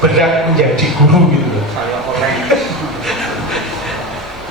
berat menjadi guru gitu loh.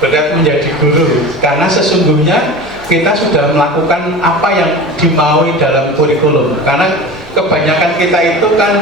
Berat menjadi guru, karena sesungguhnya kita sudah melakukan apa yang dimaui dalam kurikulum. Karena kebanyakan kita itu kan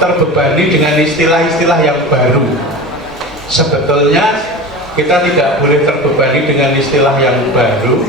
terbebani dengan istilah-istilah yang baru. Sebetulnya kita tidak boleh terbebani dengan istilah yang baru,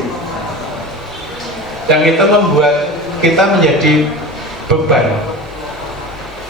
yang itu membuat kita menjadi beban.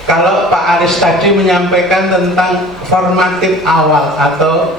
Kalau Pak Aris tadi menyampaikan tentang formatif awal atau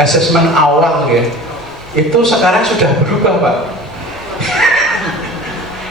asesmen awal ya, itu sekarang sudah berubah Pak.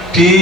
Di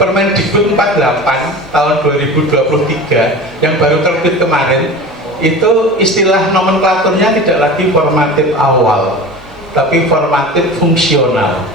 Permendikbud 48 tahun 2023 yang baru terbit kemarin, itu istilah nomenklaturnya tidak lagi formatif awal, tapi formatif fungsional.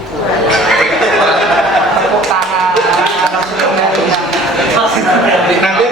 Nanti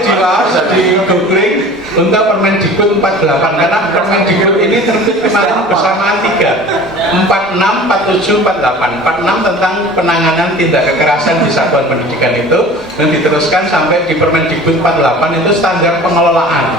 di googling untuk Permendikbud 48, karena Permendikbud ini terbit kemarin bersamaan 3, 46, 47, 48. 46 tentang penanganan tindak kekerasan di satuan pendidikan itu, dan diteruskan sampai di Permendikbud 48 itu standar pengelolaan.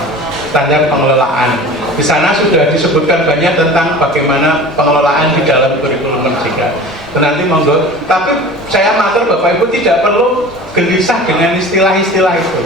Standar pengelolaan. Di sana sudah disebutkan banyak tentang bagaimana pengelolaan di dalam kurikulum Merdeka. Nanti monggo. Tapi saya matur Bapak Ibu tidak perlu gelisah dengan istilah-istilah itu.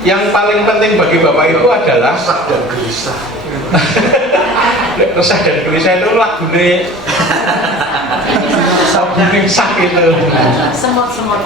Yang paling penting bagi Bapak Ibu adalah resah dan gelisah. Resah dan gelisah itu lagune sak itu. Semut-semut.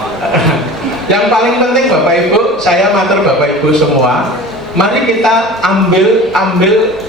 Yang paling penting Bapak Ibu, saya matur Bapak Ibu semua, mari kita ambil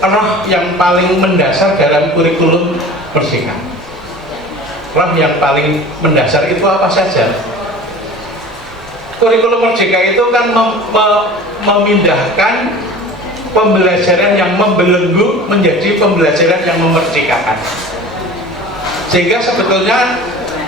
roh yang paling mendasar dalam kurikulum Merdeka. Roh yang paling mendasar itu apa saja? Kurikulum Merdeka itu kan memindahkan pembelajaran yang membelenggu menjadi pembelajaran yang memerdekakan. Sehingga sebetulnya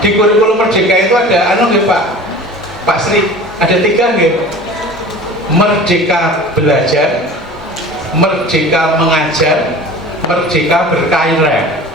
di kurikulum Merdeka itu ada ya Pak Sri, ada 3 nggih. Merdeka belajar, merdeka mengajar, merdeka berkarya.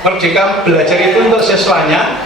Merdeka belajar itu untuk siswanya,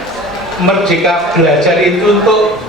merdeka belajar itu untuk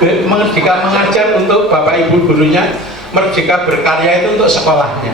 merdeka mengajar untuk bapak ibu gurunya, merdeka berkarya itu untuk sekolahnya.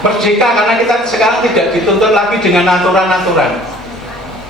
Merdeka karena kita sekarang tidak dituntut lagi dengan aturan-aturan.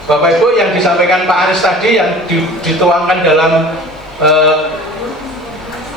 Bapak ibu, yang disampaikan Pak Aris tadi yang dituangkan dalam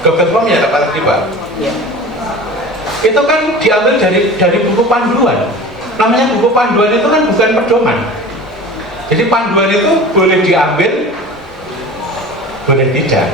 Google Form ya Pak tadi Pak. Itu kan diambil dari buku panduan. Namanya buku panduan itu kan bukan pedoman. Jadi panduan itu boleh diambil, boleh tidak.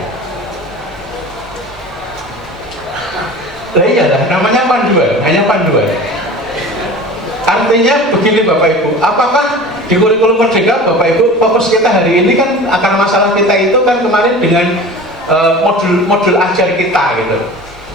Lah iyalah, namanya panduan, hanya panduan. Artinya begini Bapak Ibu, apakah di kurikulum Merdeka Bapak Ibu, fokus kita hari ini kan akan masalah kita itu kan kemarin dengan modul ajar kita gitu.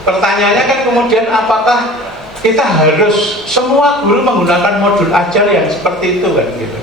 Pertanyaannya kan kemudian apakah kita harus semua guru menggunakan modul ajar yang seperti itu kan gitu.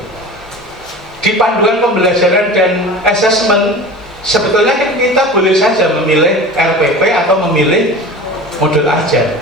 Di panduan pembelajaran dan asesmen sebetulnya kan kita boleh saja memilih RPP atau memilih modul ajar.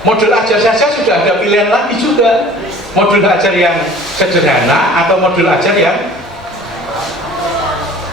Modul ajar saja sudah ada pilihan lagi juga. Modul ajar yang sederhana atau modul ajar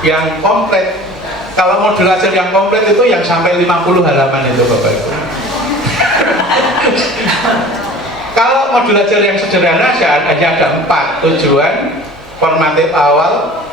yang komplit. Kalau modul ajar yang komplit itu yang sampai 50 halaman itu Bapak Ibu. Kalau modul ajar yang sederhana hanya ada 4 tujuan: formatif awal,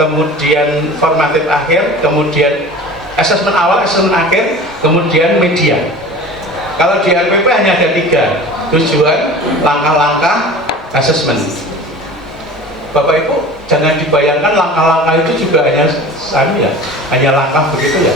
kemudian formatif akhir, kemudian asesmen awal, asesmen akhir, kemudian media. Kalau di RPP hanya ada 3 tujuan, langkah-langkah, asesmen. Bapak Ibu jangan dibayangkan langkah-langkah itu juga hanya langkah begitu ya.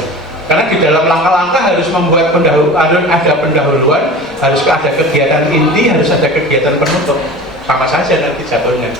Karena di dalam langkah-langkah harus membuat ada pendahuluan, harus ada kegiatan inti, harus ada kegiatan penutup. Sama saja nanti jatuhnya.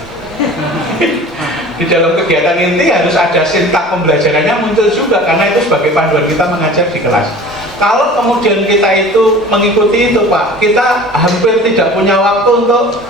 Di dalam kegiatan inti harus ada sintak pembelajarannya muncul juga, karena itu sebagai panduan kita mengajar di kelas. Kalau kemudian kita itu mengikuti itu Pak, kita hampir tidak punya waktu untuk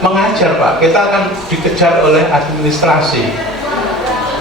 mengajar Pak, kita akan dikejar oleh administrasi.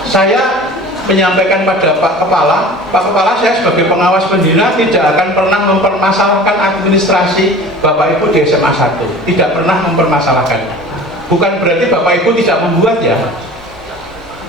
Saya menyampaikan pada Pak Kepala saya sebagai pengawas pembina tidak akan pernah mempermasalahkan administrasi Bapak Ibu di SMA 1, tidak pernah mempermasalahkan. Bukan berarti Bapak Ibu tidak membuat ya,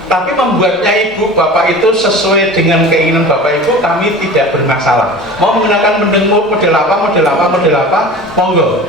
tapi membuatnya Ibu Bapak itu sesuai dengan keinginan Bapak Ibu, kami tidak bermasalah. Mau menggunakan model apa, monggo.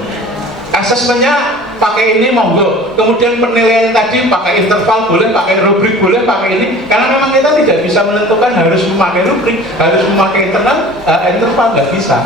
Asesmennya pakai ini monggo, kemudian penilaian tadi pakai interval boleh, pakai rubrik boleh, pakai ini, karena memang kita tidak bisa menentukan harus memakai rubrik, harus memakai interval, nggak bisa.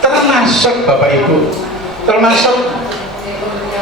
Termasuk Bapak Ibu, termasuk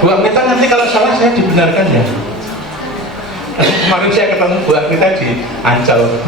buat kita nanti kalau salah saya dibenarkan ya. Kemarin saya ketemu buat kita di Ancol.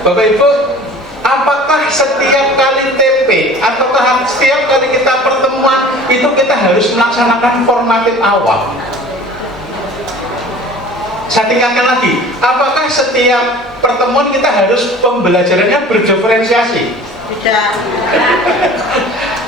Bapak Ibu, apakah setiap kali TP ataukah setiap kali kita pertemuan itu kita harus melaksanakan formatif awal? Saya tingkatkan lagi, apakah setiap pertemuan kita harus pembelajarannya berdiferensiasi? Tidak.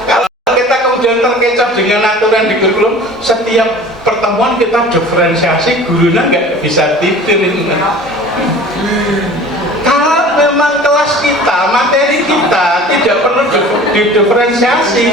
Kalau kita kemudian terkecoh dengan aturan di kurikulum, setiap pertemuan kita diferensiasi, gurunya nggak bisa tidur. Kalau memang kelas kita, materi kita tidak perlu didiferensiasi,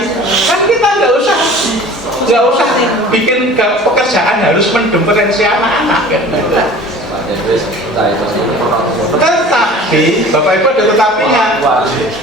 kan kita nggak usah bikin pekerjaan harus mendiferensiasi anak-anak kan. Tetapi Bapak Ibu ada tetapinya.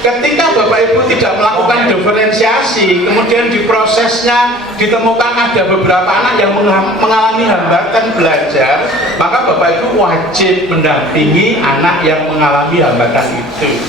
Ketika Bapak Ibu tidak melakukan diferensiasi, kemudian di prosesnya ditemukan ada beberapa anak yang mengalami hambatan belajar, maka Bapak Ibu wajib mendampingi anak yang mengalami hambatan itu.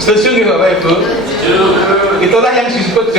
Setuju nggih Bapak Ibu? Itulah yang disebut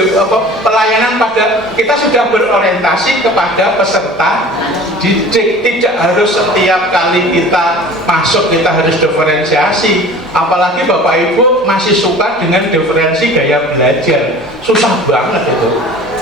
pelayanan pada, kita sudah berorientasi kepada peserta didik. Tidak harus setiap kali kita masuk kita harus diferensiasi, apalagi Bapak Ibu masih suka dengan diferensi gaya belajar, susah banget itu.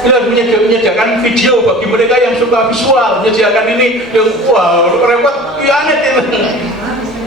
Kita menyediakan video bagi mereka yang suka visual, menyediakan ini yang repot, aneh itu.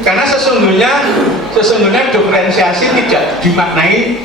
Karena sesungguhnya diferensiasi tidak dimaknai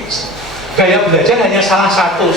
gaya belajar hanya salah satu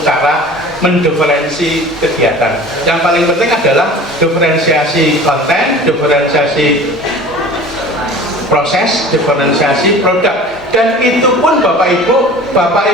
cara mendiferensi kegiatan. Yang paling penting adalah diferensiasi konten, diferensiasi proses diferensiasi produk, dan itu pun Bapak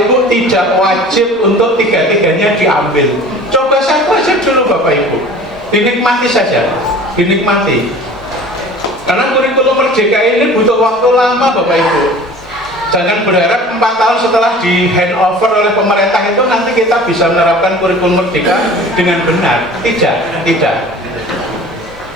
Ibu tidak wajib untuk tiga-tiganya diambil. Coba satu aja dulu Bapak Ibu, dinikmati saja, dinikmati. Karena kurikulum Merdeka ini butuh waktu lama Bapak Ibu. Jangan berharap 4 tahun setelah di handover oleh pemerintah itu nanti kita bisa menerapkan kurikulum Merdeka dengan benar. Tidak.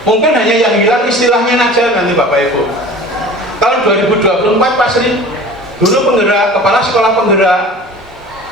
Mungkin hanya yang hilang istilahnya aja nanti Bapak Ibu. Tahun 2024 Pak Sri, dulu penggerak, kepala sekolah penggerak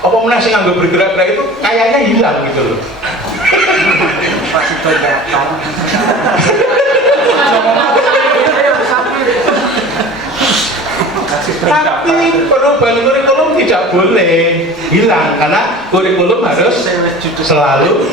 apa meneh sing nganggo bergerak-gerak itu kayaknya hilang gitu loh. Tapi perubahan kurikulum tidak boleh hilang, karena kurikulum harus selalu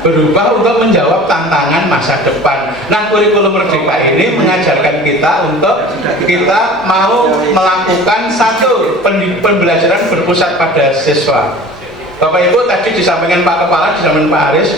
berubah untuk menjawab tantangan masa depan. Nah, kurikulum Merdeka ini mengajarkan kita untuk kita mau melakukan satu pembelajaran berpusat pada siswa. Bapak Ibu tadi disampaikan Pak Kepala, disampaikan Pak Aris,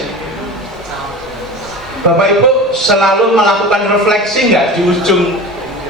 Bapak Ibu selalu melakukan refleksi nggak di ujung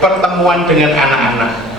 pertemuan dengan anak-anak?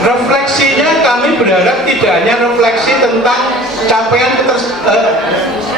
Refleksinya kami berharap tidak hanya refleksi tentang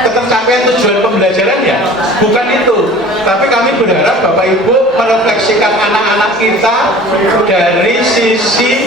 ketercapaian tujuan pembelajaran ya, bukan itu. Tapi kami berharap Bapak Ibu merefleksikan anak-anak kita dari sisi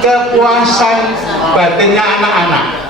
kepuasan batinnya anak-anak.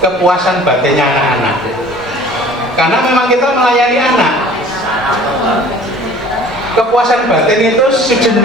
Kepuasan batinnya anak-anak. Karena memang kita melayani anak. Kepuasan batin itu student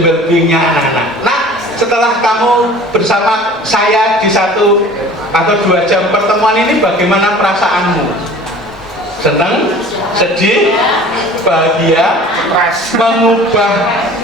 well-beingnya anak-anak. Nah, setelah kamu bersama saya di 1 atau 2 jam pertemuan ini, bagaimana perasaanmu? Senang, sedih, bahagia,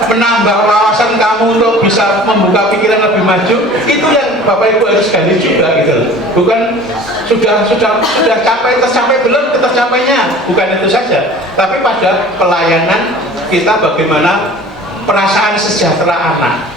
menambah wawasan kamu untuk bisa membuka pikiran lebih maju. Itu yang Bapak Ibu harus gali juga gitu. Bukan sudah tercapai belum tercapainya, bukan itu saja. Tapi pada pelayanan kita bagaimana perasaan sejahtera anak.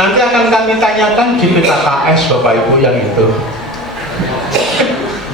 Nanti akan kami tanyakan di PKKS Bapak Ibu yang itu.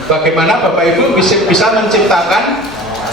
Bagaimana Bapak Ibu bisa menciptakan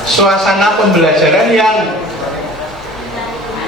suasana pembelajaran yang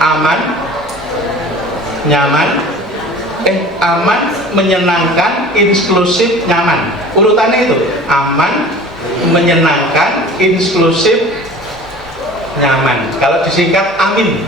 aman, nyaman, menyenangkan, inklusif, nyaman. Urutannya itu aman, menyenangkan, inklusif, nyaman. Kalau disingkat AMIN.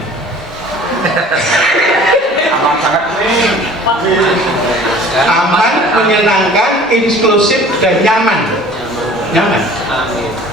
Aman, menyenangkan, inklusif, dan nyaman.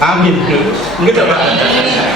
Amin. Gitu Pak.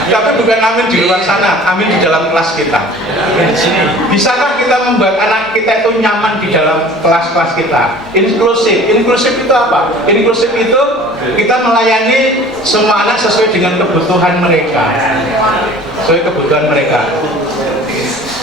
Tapi bukan amin di luar sana, amin di dalam kelas kita. Bisakah kita membuat anak kita itu nyaman di dalam kelas-kelas kita? Inklusif itu apa? Inklusif itu kita melayani semua anak sesuai dengan kebutuhan mereka.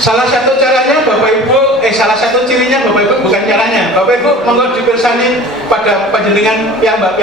Salah satu caranya Bapak Ibu, salah satu cirinya Bapak Ibu, bukan caranya. Bapak Ibu monggo dipirsani pada panjenengan piyambak.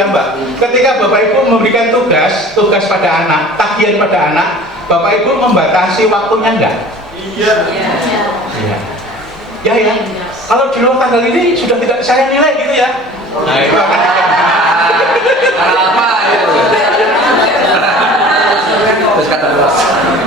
Ketika Bapak Ibu memberikan tugas pada anak, tagihan pada anak, Bapak Ibu membatasi waktunya enggak? Iya. Ya. Kalau di luar tanggal ini sudah tidak saya nilai gitu ya. Nah, itu akan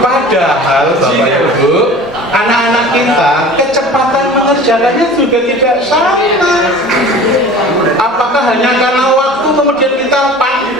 padahal Bapak Ibu, anak-anak kita kecepatan mengerjakannya juga tidak sama. Apakah hanya karena waktu kemudian kita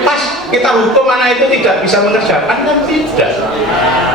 pas kita hukum anak itu tidak bisa mengerjakan? Kan tidak.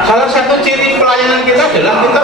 Salah satu ciri pelayanan kita adalah kita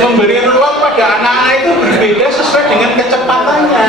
memberi ruang pada anak-anak itu berbeda sesuai dengan kecepatannya.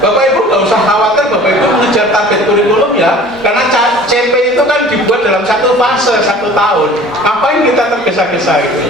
Bapak Ibu nggak usah khawatir Bapak Ibu mengejar target kurikulum ya, karena CP itu kan dibuat dalam satu fase 1 tahun. Ngapain kita tergesa-gesa itu?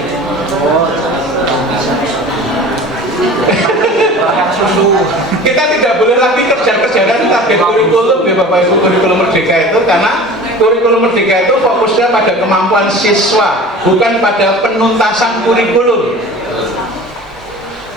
Kita tidak boleh lagi kejar-kejaran target kurikulum ya Bapak Ibu, kurikulum Merdeka itu, karena kurikulum Merdeka itu fokusnya pada kemampuan siswa, bukan pada penuntasan kurikulum.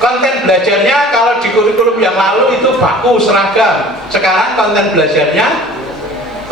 Konten belajarnya kalau di kurikulum yang lalu itu baku, seragam. Sekarang konten belajarnya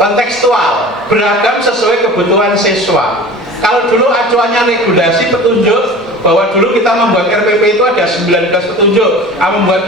kontekstual, beragam sesuai kebutuhan siswa. Kalau dulu acuannya regulasi, petunjuk, bahwa dulu kita membuat RPP itu ada 19 petunjuk, membuat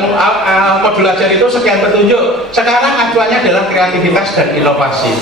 modul ajar itu sekian petunjuk. Sekarang acuannya adalah kreativitas dan inovasi.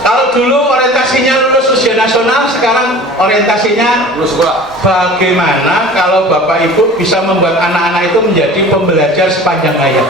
Kalau dulu orientasinya lulus ujian nasional, sekarang orientasinya lulus sekolah. Bagaimana kalau Bapak Ibu bisa membuat anak-anak itu menjadi pembelajar sepanjang hayat?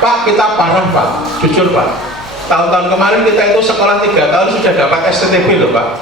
Pak, kita parah Pak, jujur Pak. Tahun-tahun kemarin kita itu sekolah 3 tahun sudah dapat STTB loh Pak.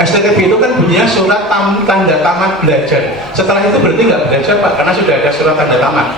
STTB itu kan bunyinya surat tanda tamat belajar. Setelah itu berarti nggak belajar Pak, karena sudah ada surat tanda tamat.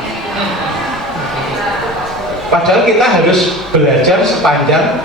Padahal kita harus belajar sepanjang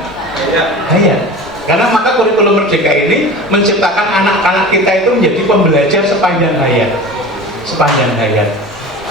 hayat. Karena maka kurikulum Merdeka ini menciptakan anak-anak kita itu menjadi pembelajar sepanjang hayat.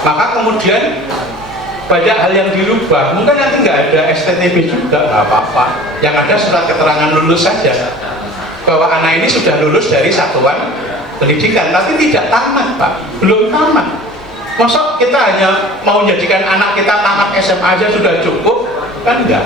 Maka kemudian banyak hal yang dirubah. Mungkin nanti nggak ada STTB juga, nggak apa-apa. Yang ada surat keterangan lulus saja bahwa anak ini sudah lulus dari satuan pendidikan, tapi tidak tamat Pak, belum tamat. Masa kita hanya mau menjadikan anak kita tamat SMA aja sudah cukup? Kan enggak.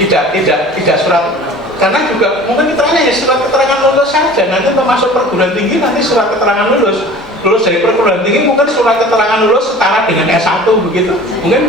Tidak surat, karena juga mungkin keterangannya ya surat keterangan lulus saja. Nanti masuk perguruan tinggi nanti surat keterangan lulus dari perguruan tinggi mungkin surat keterangan lulus setara dengan S1 begitu. Mungkin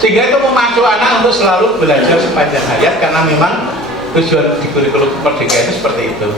sehingga itu memacu anak untuk selalu belajar sepanjang hayat, karena memang tujuan di kurikulum Merdeka itu seperti itu.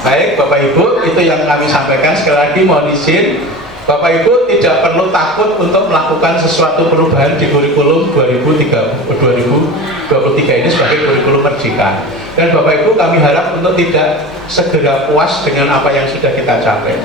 Baik Bapak Ibu, itu yang kami sampaikan. Sekali lagi mohon izin, Bapak Ibu tidak perlu takut untuk melakukan sesuatu perubahan di kurikulum 2023 ini sebagai kurikulum Merdeka. Dan Bapak Ibu kami harap untuk tidak segera puas dengan apa yang sudah kita capai.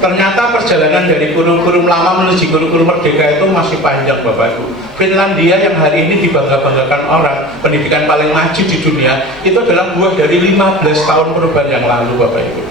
Ternyata perjalanan dari kurikulum lama menuju kurikulum Merdeka itu masih panjang Bapak Ibu. Finlandia yang hari ini dibangga-banggakan orang pendidikan paling maju di dunia, itu adalah buah dari 15 tahun perubahan yang lalu Bapak Ibu.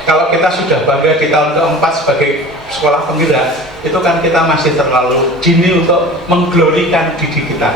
Kalau kita sudah bangga di tahun keempat sebagai sekolah penggerak, itu kan kita masih terlalu dini untuk mengglorikan diri kita,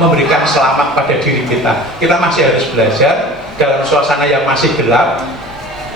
memberikan selamat pada diri kita. Kita masih harus belajar dalam suasana yang masih gelap,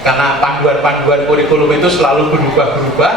karena panduan-panduan kurikulum itu selalu berubah-berubah.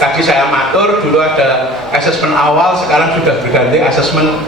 Tadi saya matur, dulu ada asesmen awal, sekarang sudah berganti asesmen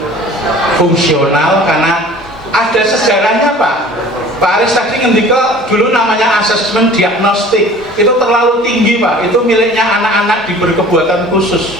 fungsional, karena ada sejarahnya Pak. Pak Aris tadi ngendika dulu namanya asesmen diagnostik, itu terlalu tinggi Pak, itu miliknya anak-anak di berkebutuhan khusus,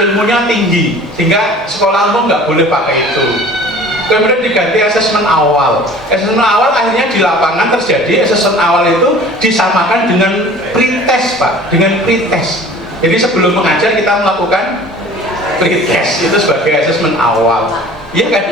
ilmunya tinggi, sehingga sekolah umum nggak boleh pakai itu. Kemudian diganti asesmen awal. Asesmen awal akhirnya di lapangan terjadi asesmen awal itu disamakan dengan pretest Pak, dengan pretest. Jadi sebelum mengajar kita melakukan pretest itu sebagai asesmen awal. Iya kan?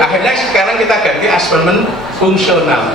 Akhirnya sekarang kita ganti asesmen fungsional.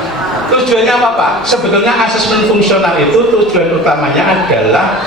Tujuannya apa Pak? Sebetulnya asesmen fungsional itu tujuan utamanya adalah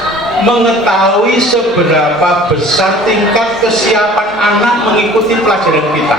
mengetahui seberapa besar tingkat kesiapan anak mengikuti pelajaran kita.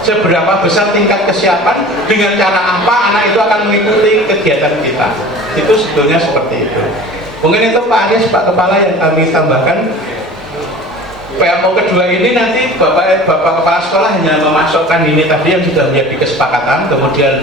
Seberapa besar tingkat kesiapan, dengan cara apa anak itu akan mengikuti kegiatan kita. Itu sebetulnya seperti itu. Mungkin itu Pak Aris, Pak Kepala, yang kami tambahkan. PMO kedua ini nanti Bapak Kepala Sekolah hanya memasukkan ini tadi yang sudah menjadi kesepakatan, kemudian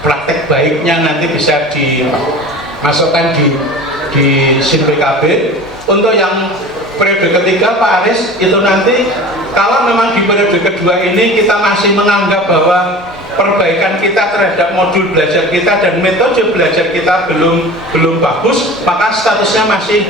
praktek baiknya nanti bisa dimasukkan di SIN PKB. Untuk yang periode ketiga Pak Aris, itu nanti kalau memang di periode kedua ini kita masih menganggap bahwa perbaikan kita terhadap modul belajar kita dan metode belajar kita belum bagus, maka statusnya masih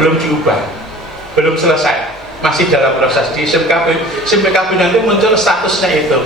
belum diubah, belum selesai, masih dalam proses di SIN PKB nanti muncul statusnya itu.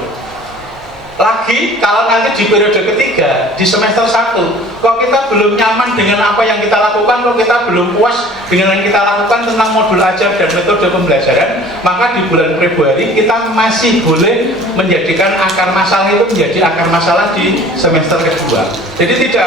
Lagi kalau nanti di periode ketiga di semester 1 kok kita belum nyaman dengan apa yang kita lakukan, kok kita belum puas dengan yang kita lakukan tentang modul ajar dan metode pembelajaran, maka di bulan Februari kita masih boleh menjadikan akar masalah itu menjadi akar masalah di semester kedua. Jadi tidak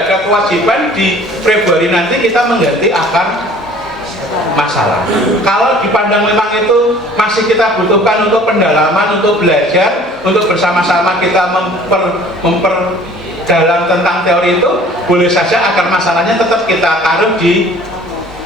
ada kewajiban di Februari nanti kita mengganti akar masalah. Kalau dipandang memang itu masih kita butuhkan untuk pendalaman, untuk belajar, untuk bersama-sama kita memperdalam tentang teori itu, boleh saja akar masalahnya tetap kita taruh di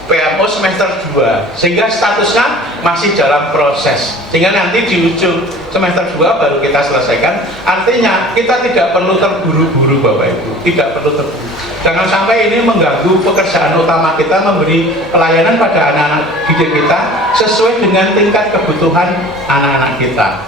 PMO semester 2, sehingga statusnya masih dalam proses, sehingga nanti di ujung semester 2 baru kita selesaikan. Artinya kita tidak perlu terburu-buru Bapak Ibu, tidak perlu terburu. Jangan sampai ini mengganggu pekerjaan utama kita, memberi pelayanan pada anak-anak didik kita sesuai dengan tingkat kebutuhan anak-anak kita.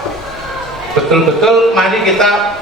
betul-betul mari kita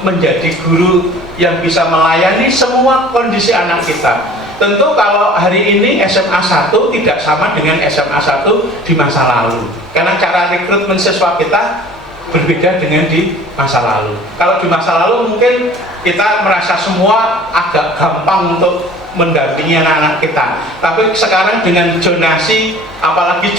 menjadi guru yang bisa melayani semua kondisi anak kita. Tentu kalau hari ini SMA 1 tidak sama dengan SMA 1 di masa lalu, karena cara rekrutmen siswa kita berbeda dengan di masa lalu. Kalau di masa lalu mungkin kita merasa semua agak gampang untuk mendampingi anak-anak kita, tapi sekarang dengan zonasi, apalagi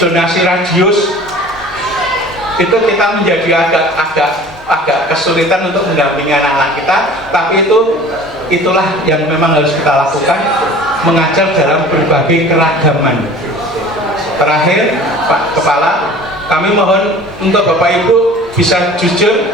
zonasi radius, itu kita menjadi agak kesulitan untuk mendampingi anak-anak kita. Tapi itulah yang memang harus kita lakukan, mengajar dalam berbagai keragaman. Terakhir, Pak Kepala, kami mohon untuk Bapak Ibu bisa jujur,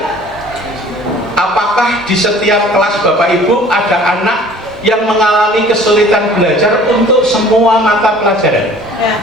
apakah di setiap kelas Bapak Ibu ada anak yang mengalami kesulitan belajar untuk semua mata pelajaran? Ya.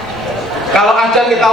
Kalau ada, kita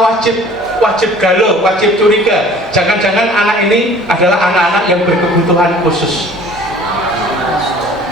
wajib galau, wajib curiga. Jangan-jangan anak ini adalah anak-anak yang berkebutuhan khusus.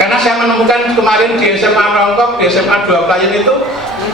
Karena saya menemukan kemarin di SMA Rongkok, di SMA 2 Klayen itu,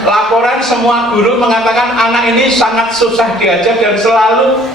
laporan semua guru mengatakan anak ini sangat susah diajar dan selalu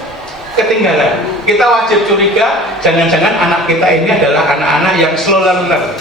ketinggalan. Kita wajib curiga, jangan-jangan anak kita ini adalah anak-anak yang slow learner.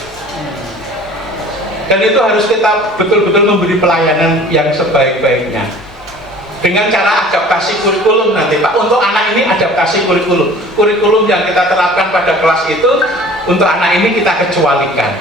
Dan itu harus kita betul-betul memberi pelayanan yang sebaik-baiknya dengan cara adaptasi kurikulum nanti, Pak. Untuk anak ini adaptasi kurikulum yang kita terapkan pada kelas itu, untuk anak ini kita kecualikan,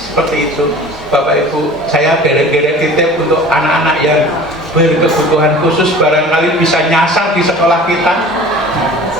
seperti itu. Bapak Ibu, saya beret-beret titip untuk anak-anak yang berkebutuhan khusus, barangkali bisa nyasar di sekolah kita,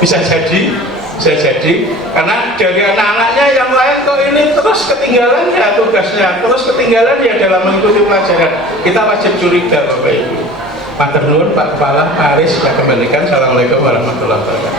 bisa jadi, karena dari anak-anaknya yang lain kok ini terus ketinggalan ya tugasnya, terus ketinggalan ya dalam mengikuti pelajaran. Kita wajib curiga, Bapak Ibu. Matur nuwun Pak Kepala, Pak Aris, saya kembalikan. Assalamualaikum warahmatullahi wabarakatuh.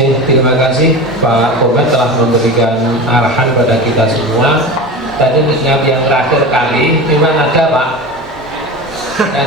Terima kasih Pak Komet telah memberikan arahan pada kita semua. Tadi yang terakhir kali memang ada Pak,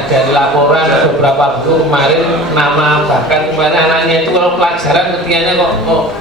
dari laporan beberapa guru kemarin, nama bahkan kemarin anaknya itu kalau pelajaran ketiganya kok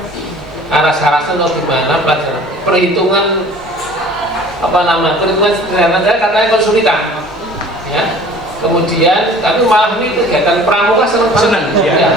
aras-arasan atau gimana pelajaran, perhitungan sederhana saya katanya kesulitan ya. Kemudian tapi malah ini kegiatan pramuka senang ya.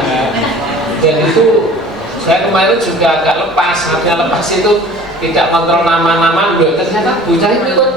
Dan itu saya kemarin juga agak lepas, artinya lepas itu tidak kontrol nama-nama, ternyata bocah itu ikut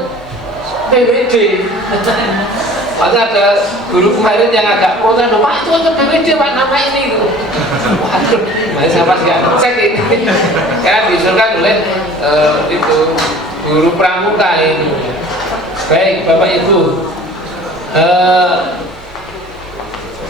PWD. Makanya ada guru kemarin yang agak protes, Pak itu untuk PWD Pak, nama ini gitu. Waduh, saya pas nggak cek ini, karena diusulkan oleh itu guru pramuka ini. Baik Bapak Ibu,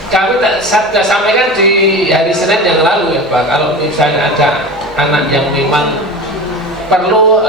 kami sudah sampaikan di hari Senin yang lalu ya Pak, kalau misalnya ada anak yang memang perlu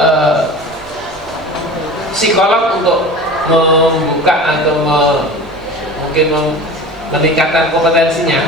psikolog untuk membuka atau mungkin meningkatkan kompetensinya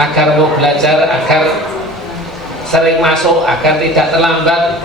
agar mau belajar, agar sering masuk, agar tidak terlambat,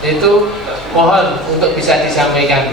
itu mohon untuk bisa disampaikan.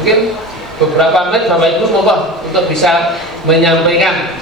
Mungkin beberapa menit Bapak Ibu mohon untuk bisa menyampaikan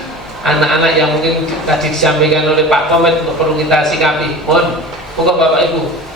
anak-anak yang mungkin tadi disampaikan oleh Pak Komet untuk perlu kita sikapi. Mohon Bapak Ibu.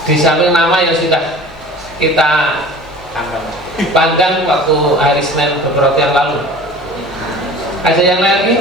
Di samping nama yang sudah kita pandang waktu hari Senin beberapa yang lalu, ada yang lain lagi?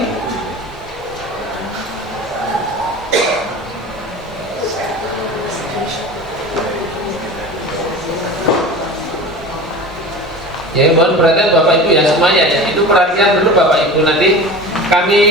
Ya, mohon perhatian Bapak Ibu ya semuanya ya. Itu perhatian dulu Bapak Ibu, nanti kami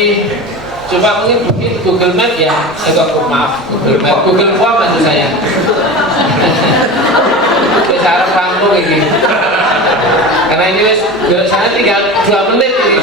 coba mungkin bikin Google Map ya. Maaf, Google Map, Google Form maksud saya. Saya harap rampung ini. Karena ini saya tinggal 2 menit ini.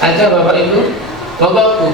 Ada Bapak Ibu? Bapak Bu,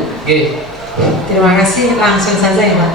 terima kasih, langsung saja ya Pak.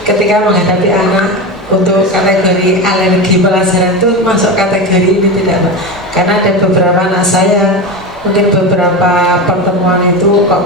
Ketika menghadapi anak untuk kategori alergi pelajaran itu masuk kategori ini tidak Pak? Karena ada beberapa anak saya mungkin beberapa pertemuan itu kok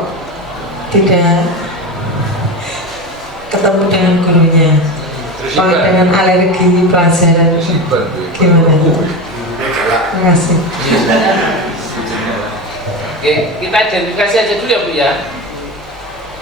tidak ketemu dengan gurunya, Pak, dengan alergi pelajaran gimana? Terima kasih. Oke, kita identifikasi aja dulu ya Bu ya.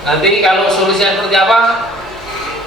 Nanti kalau solusinya seperti apa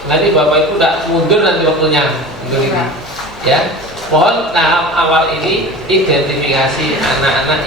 nanti Bapak Ibu tidak mundur nanti waktunya untuk ini. Ya, mohon tahap awal ini identifikasi anak-anak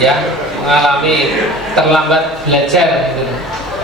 yang mengalami terlambat belajar, gitu.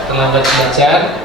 Terlambat belajar,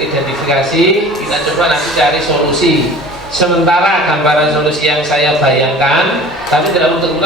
identifikasi, kita coba nanti cari solusi. Sementara gambaran solusi yang saya bayangkan, tapi tidak untuk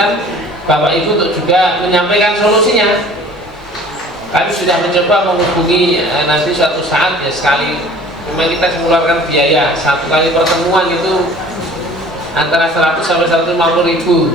Bapak Ibu untuk juga menyampaikan solusinya. Kami sudah mencoba menghubungi nanti suatu saat ya sekali. Memang kita mengeluarkan biaya satu kali pertemuan itu antara 100 sampai 150 ribu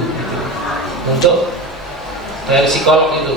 untuk dari psikolog itu.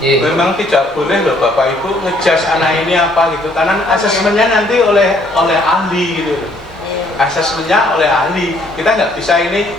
Memang tidak boleh loh Bapak Ibu ngejudge anak ini apa gitu, karena asesmennya nanti oleh ahli gitu. Asesmennya oleh ahli, kita nggak bisa ini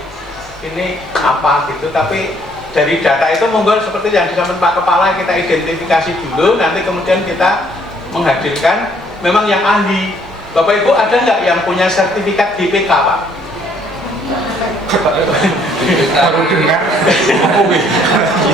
apa gitu, tapi dari data itu monggo seperti yang disampaikan Pak Kepala, kita identifikasi dulu, nanti kemudian kita menghadirkan memang yang ahli. Bapak Ibu ada nggak yang punya sertifikat BPK Pak? Baru dengar.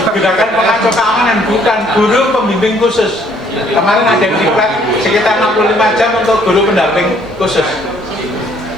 Gunakan pengacau keamanan, bukan guru pembimbing khusus. Kemarin ada yang diklat sekitar 65 jam untuk guru pendamping khusus.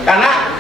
Karena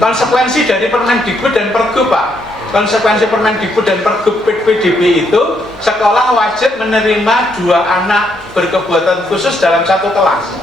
konsekuensi dari Permendikbud dan Pergub Pak, konsekuensi Permendikbud dan Pergub PDB itu sekolah wajib menerima 2 anak berkebutuhan khusus dalam satu kelas.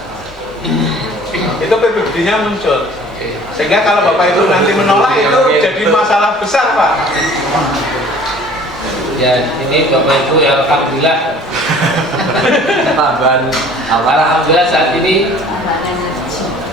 Itu PPBD-nya muncul. Sehingga kalau Bapak Ibu nanti menolak itu jadi masalah besar Pak. Ya ini Bapak Ibu ya alhamdulillah. Alhamdulillah saat ini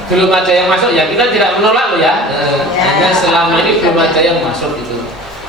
belum ada yang masuk ya, kita tidak menolak loh ya. Hanya selama ini belum ada yang masuk itu.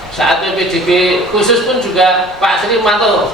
Saat PPDB khusus pun juga Pak Sri Manto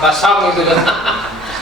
kosong itu kan.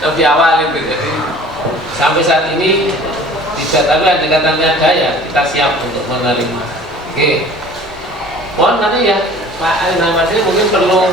Lebih awal itu. Jadi sampai saat ini tidak, tapi ada katanya ada ya, kita siap untuk menerima. Oke, mohon nanti ya Pak Sri mungkin perlu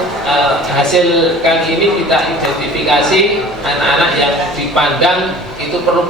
hasil kali ini kita identifikasi anak-anak yang dipandang itu perlu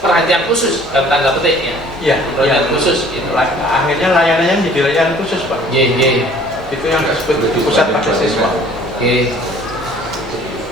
perhatian khusus dalam tanda petik ya. Iya, perhatian khusus itulah. Akhirnya layanannya menjadi layanan khusus Pak. Iya. Itu yang disebut di pusat pada siswa. Oke.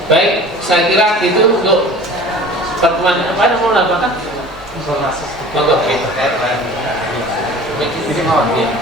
Baik, saya kira itu untuk pertemuan apa yang mau lakukan? Informasi. Monggo kita. Ini mau ya.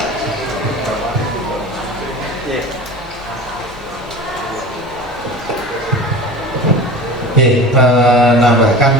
Menambahkan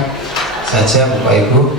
saja Bapak Ibu.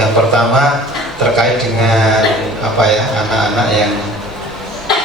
Yang pertama terkait dengan anak-anak yang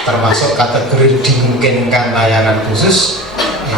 termasuk kategori dimungkinkan layanan khusus,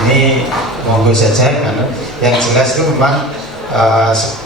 ini monggo saja, karena yang jelas itu memang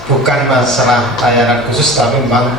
bukan masalah layanan khusus, tapi memang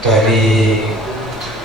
dari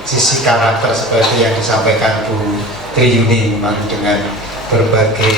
sisi karakter seperti yang disampaikan Bu Triyuni, memang dengan berbagai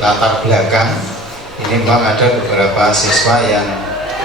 latar belakang ini memang ada beberapa siswa yang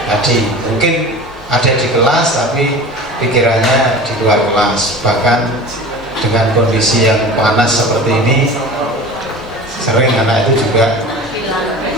tadi mungkin ada di kelas tapi pikirannya di luar kelas, bahkan dengan kondisi yang panas seperti ini sering anak itu juga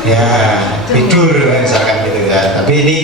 ya tidur misalkan gitu ya. Tapi ini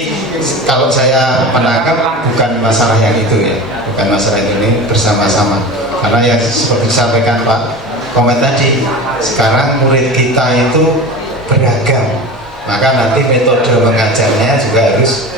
kalau saya menangkap bukan masalah yang itu ya, bukan masalah ini bersama-sama, karena yang seperti disampaikan Pak Komen tadi, sekarang murid kita itu beragam, maka nanti metode mengajarnya juga harus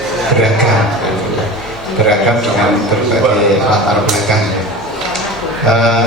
beragam dengan berbagai latar belakang.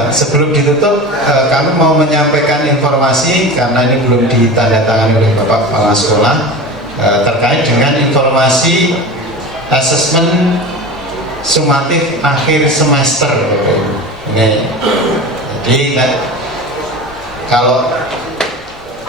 Sebelum ditutup, kami mau menyampaikan informasi karena ini belum ditandatangani oleh Bapak Kepala Sekolah terkait dengan informasi asesmen sumatif akhir semester. Ini, jadi kalau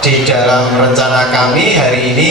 di dalam rencana kami hari ini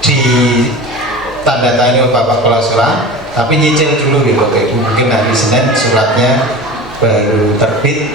ditandatangani oleh Bapak Kepala Sekolah, tapi nyicil dulu gitu, Bapak Ibu, mungkin hari Senin suratnya baru terbit.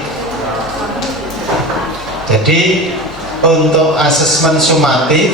Jadi untuk asesmen sumatif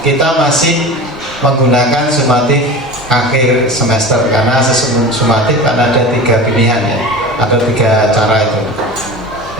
kita masih menggunakan sumatif akhir semester, karena asesmen sumatif kan ada 3 pilihan ya, ada 3 cara itu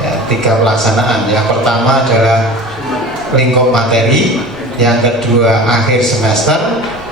ya, 3 pelaksanaan. Yang pertama adalah lingkup materi, yang kedua akhir semester,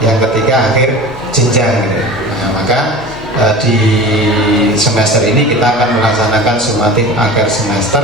yang ketiga akhir jenjang gitu. Nah, maka di semester ini kita akan melaksanakan sumatif akhir semester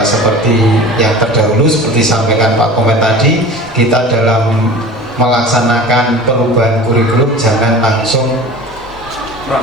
seperti yang terdahulu, seperti sampaikan Pak Komen tadi, kita dalam melaksanakan perubahan kurikulum jangan langsung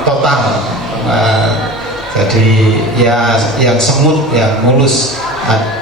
total. Jadi ya yang semut, yang mulus,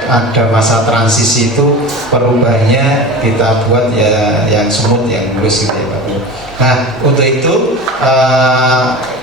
ada masa transisi itu perubahannya kita buat ya yang semut, yang mulus gitu ya Pak Bu. Nah untuk itu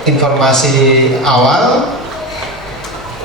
informasi awal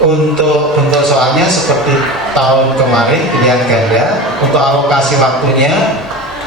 untuk bentuk soalnya seperti tahun kemarin pilihan ganda. Untuk alokasi waktunya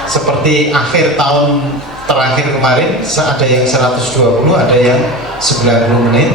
seperti akhir tahun terakhir kemarin, ada yang 120, ada yang 90 menit.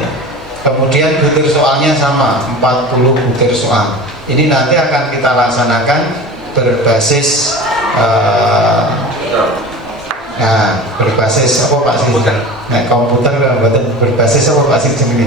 Kemudian butir soalnya sama, 40 butir soal. Ini nanti akan kita laksanakan berbasis berbasis apa Pak Sri? Nah, komputer berbasis apa Pak Sri ini?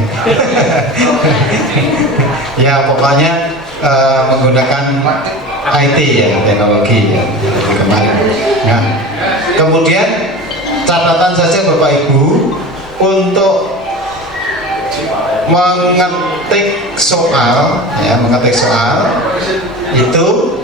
Ya pokoknya menggunakan IT ya, teknologi ya kemarin. Nah, kemudian catatan saja Bapak Ibu untuk mengetik soal ya, mengetik soal itu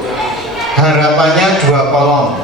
harapannya 2 kolom.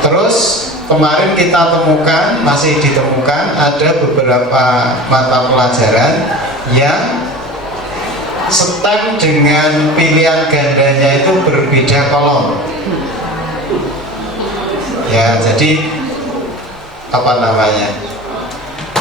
Terus kemarin kita temukan, masih ditemukan ada beberapa mata pelajaran yang stem dengan pilihan gandanya itu berbeda kolom. Ya, jadi apa namanya?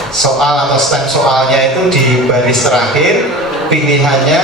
Soal atau stem soalnya itu di baris terakhir, pilihannya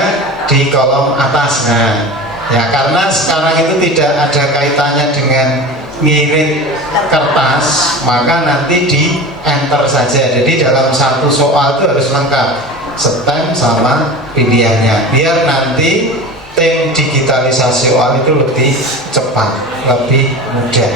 di kolom atas. Nah, ya karena sekarang itu tidak ada kaitannya dengan ngirit kertas, maka nanti di enter saja. Jadi dalam satu soal itu harus lengkap stem sama pilihannya, biar nanti tim digitalisasi soal itu lebih cepat, lebih mudah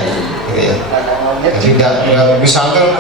gitu ya. Jadi misalkan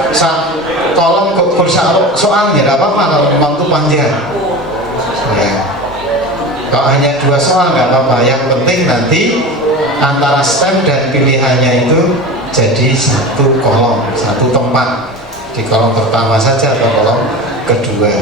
kolom soalnya tidak apa-apa kalau memang itu panjang ya. Kalau hanya 2 soal nggak apa-apa, yang penting nanti antara stem dan pilihannya itu jadi satu kolom, satu tempat, di kolom pertama saja atau kolom kedua.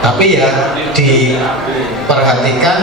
Tapi ya diperhatikan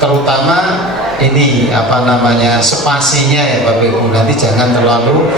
terutama ini apa namanya spasinya ya Bapak Ibu, nanti jangan terlalu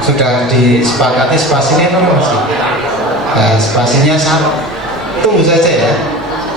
sudah disepakati spasinya nomor sih. Nah, spasinya 1 saja ya,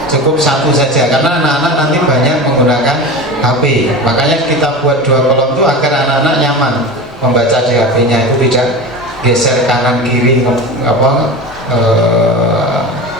cukup 1 saja karena anak-anak nanti banyak menggunakan HP. Makanya kita buat 2 kolom itu agar anak-anak nyaman membaca di HP-nya, itu tidak geser kanan kiri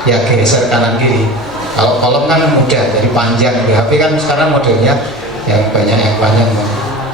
ya geser kanan kiri. Kalau kolom kan mudah, jadi panjang. Di HP kan sekarang modelnya yang banyak yang panjang.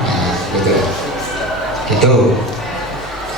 Nah, gitu.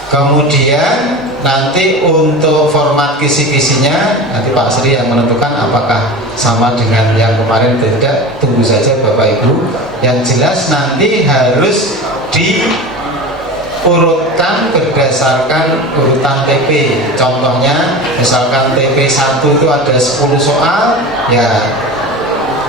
Kemudian nanti untuk format kisi-kisinya nanti Pak Sri yang menentukan apakah sama dengan yang kemarin atau tidak. Tunggu saja Bapak Ibu. Yang jelas nanti harus diurutkan berdasarkan urutan TP. Contohnya misalkan TP 1 itu ada 10 soal, ya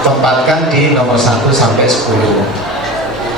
tempatkan di nomor 1 sampai 10.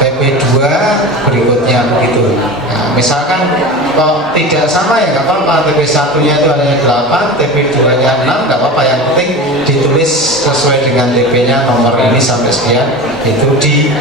TP 2 berikutnya begitu. Nah, misalkan kalau tidak sama ya nggak apa-apa, TP 1-nya itu hanya 8, TP 2-nya 6, nggak apa-apa, yang penting ditulis sesuai dengan TP-nya nomor ini sampai sekian, itu di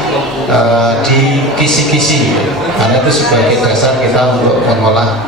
kisi-kisi, karena itu sebagai dasar kita untuk mengolah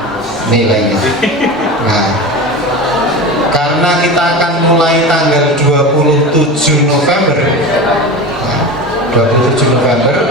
nilainya. Nah, karena kita akan mulai tanggal 27 November,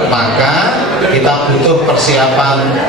maka kita butuh persiapan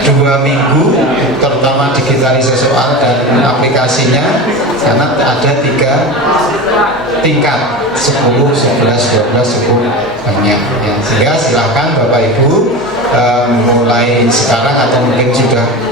2 minggu, terutama digitalisasi soal dan aplikasinya, karena ada 3 tingkat, 10, 11, 12 cukup banyak ya. Sehingga silakan Bapak Ibu mulai sekarang atau mungkin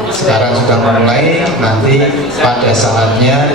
sekarang sudah memulai, nanti pada saatnya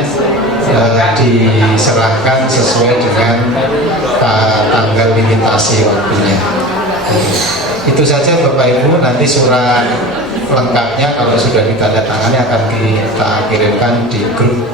diserahkan sesuai dengan tanggal limitasi waktunya. Itu saja Bapak Ibu, nanti surat lengkapnya kalau sudah ditandatangani akan kita kirimkan di grup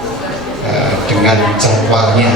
dengan jadwalnya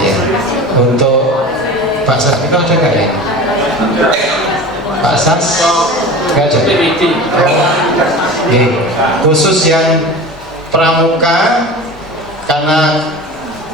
ya. Untuk Pak Sas itu ada nggak ya? Pak Sas nggak ada. Khusus yang pramuka, karena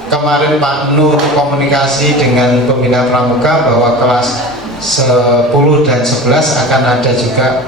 kemarin Pak Nur komunikasi dengan pembina pramuka bahwa kelas 10 dan 11 akan ada juga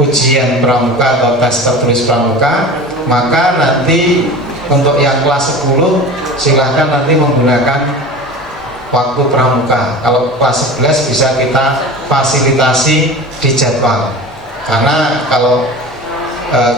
ujian pramuka atau tes tertulis pramuka. Maka nanti untuk yang kelas 10 silahkan nanti menggunakan waktu pramuka. Kalau kelas 11 bisa kita fasilitasi di jadwal, karena kalau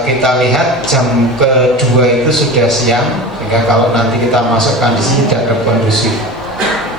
kita lihat jam kedua itu sudah siang, sehingga kalau nanti kita masukkan di sini tidak kondusif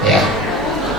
ya,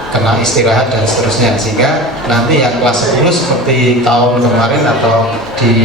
kena istirahat dan seterusnya, sehingga nanti yang kelas 10 seperti tahun kemarin atau di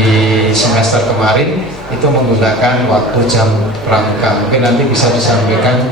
semester kemarin itu menggunakan waktu jam pramuka. Mungkin nanti bisa disampaikan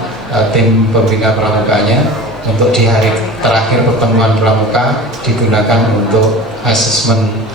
tim pembina pramukanya untuk di hari terakhir pertemuan pramuka digunakan untuk asesmen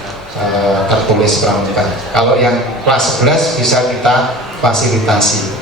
tertulis pramuka. Kalau yang kelas 11 bisa kita fasilitasi,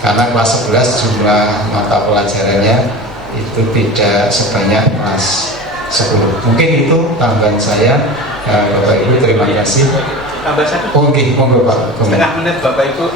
karena kelas 11 jumlah mata pelajarannya itu tidak sebanyak kelas 10. Mungkin itu tambahan saya. Bapak Ibu terima kasih. Tambah satu. Oke, monggo Pak. Setengah menit Bapak Ibu.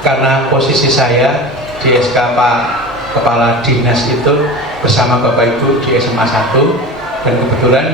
Karena posisi saya di SK Pak Kepala Dinas itu bersama Bapak Ibu di SMA 1, dan kebetulan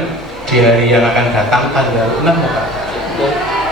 di hari yang akan datang tanggal 6 Bapak,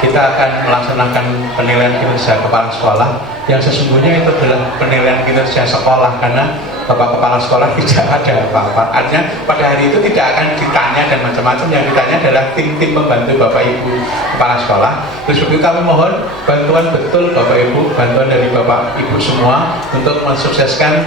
kita akan melaksanakan penilaian kinerja kepala sekolah yang sesungguhnya itu adalah penilaian kinerja sekolah, karena Bapak Kepala Sekolah tidak ada apa-apa. Artinya pada hari itu tidak akan ditanya dan macam-macam, yang ditanya adalah tim-tim pembantu Bapak Ibu Kepala Sekolah. Terus begitu kami mohon bantuan betul Bapak Ibu, bantuan dari Bapak Ibu semua untuk mensukseskan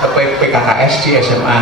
PKKS di SMA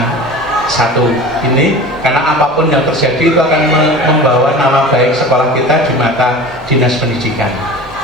1 ini, karena apapun yang terjadi itu akan membawa nama baik sekolah kita di mata dinas pendidikan.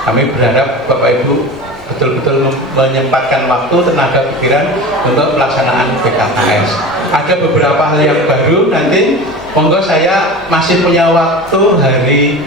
Kami berharap Bapak Ibu betul-betul menyempatkan waktu, tenaga, pikiran untuk pelaksanaan PKKS. Ada beberapa hal yang baru, nanti monggo saya masih punya waktu hari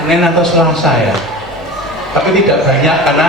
Senin atau Selasa ya, tapi tidak banyak karena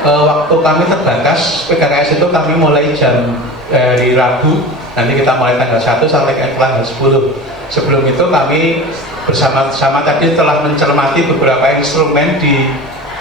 waktu kami terbatas. PKKS itu kami mulai jam dari Rabu, nanti kita mulai tanggal 1 sampai tanggal 10. Sebelum itu kami bersama-sama tadi telah mencermati beberapa instrumen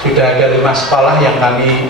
sudah ada 5 sekolah yang kami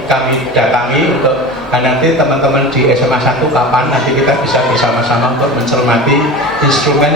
datangi untuk nanti teman-teman di SMA 1 kapan nanti kita bisa bersama-sama untuk mencermati instrumen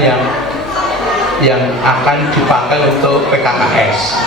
yang akan dipakai untuk PKKS.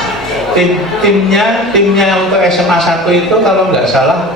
Timnya untuk SMA 1 itu kalau nggak salah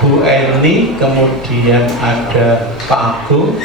Bu Eni, kemudian ada Pak Agung,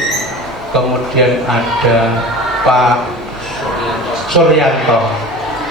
kemudian ada Pak Suryanto.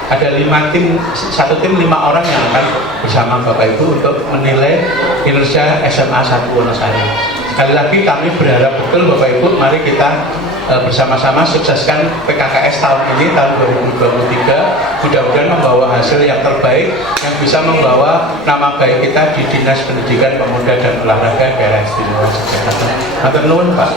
Ada 5 tim, satu tim 5 orang yang akan bersama Bapak Ibu untuk menilai kinerja SMA 1 Wonosari. Sekali lagi kami berharap betul Bapak Ibu, mari kita bersama-sama sukseskan PKKS tahun ini, tahun 2023. Mudah-mudahan membawa hasil yang terbaik yang bisa membawa nama baik kita di Dinas Pendidikan Pemuda dan Olahraga Daerah Istimewa Yogyakarta. Matur nuwun Pak.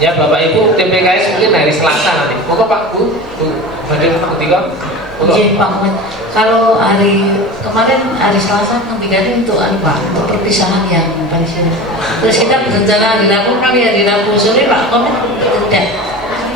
Ya Bapak Ibu, tim PKS mungkin hari Selasa nanti. Monggo Pak Bu, Hadir ketika. Iya Pak Muhammad. Kalau hari kemarin hari Selasa kembali untuk Pak, untuk perpisahan yang pada sini. Terus kita berencana hari Rabu, kami hari Rabu sore Pak Muhammad tidak.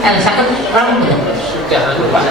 Sakit Rabu betul. Sudah Pak.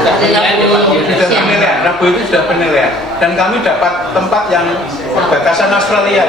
Sudah penilaian. Rabu itu sudah penilaian. Dan kami dapat tempat yang perbatasan Australia.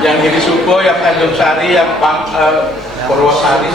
Yang Giri Subo, yang Tanjung Sari, yang Purwosari.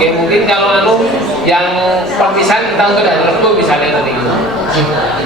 Oke, mungkin kalau yang perpisahan kita untuk hari Rabu misalnya nanti.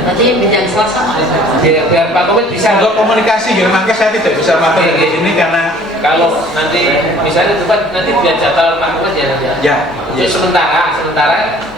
Nanti bidang Selasa. Biar Pak Komit bisa. Untuk komunikasi, ya, makanya saya tidak bisa matur di sini karena kalau nanti misalnya tempat nanti biar jadwal Pak Komit ya nanti. Ya. Untuk sementara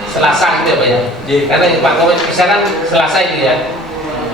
Selasa gitu ya Pak ya. Karena Pak Komit bisa kan Selasa itu ya.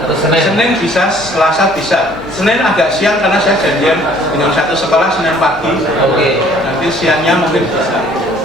Atau Senin bisa, Selasa bisa. Senin agak siang karena saya janjian dengan satu sekolah Senin pagi. Oke. Nanti siangnya mungkin bisa.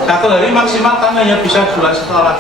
Satu hari maksimal kami hanya bisa 2 sekolah.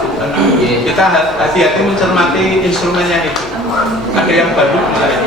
Kita hati-hati mencermati instrumennya itu. Ada yang baru kemarin.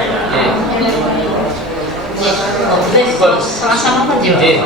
Selasa apa juga?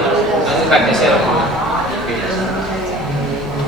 Nanti tak geser.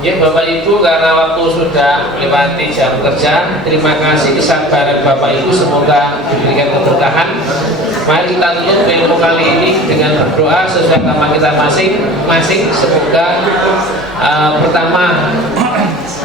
Ya Bapak Ibu, karena waktu sudah melewati jam kerja, terima kasih kesabaran Bapak Ibu, semoga diberikan keberkahan. Mari kita tutup ilmu kali ini dengan berdoa sesuai nama kita masing-masing. Semoga pertama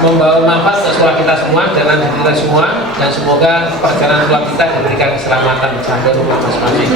membawa manfaat untuk sekolah kita semua dan anak kita semua, dan semoga perjalanan sekolah kita diberikan keselamatan sampai rumah masing-masing.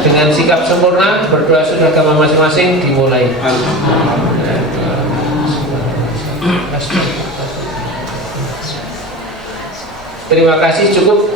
Dengan sikap sempurna, berdoa sudah agama masing-masing dimulai. Terima kasih, cukup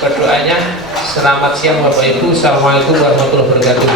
berdoanya. Selamat siang Bapak Ibu. Assalamualaikum warahmatullahi wabarakatuh.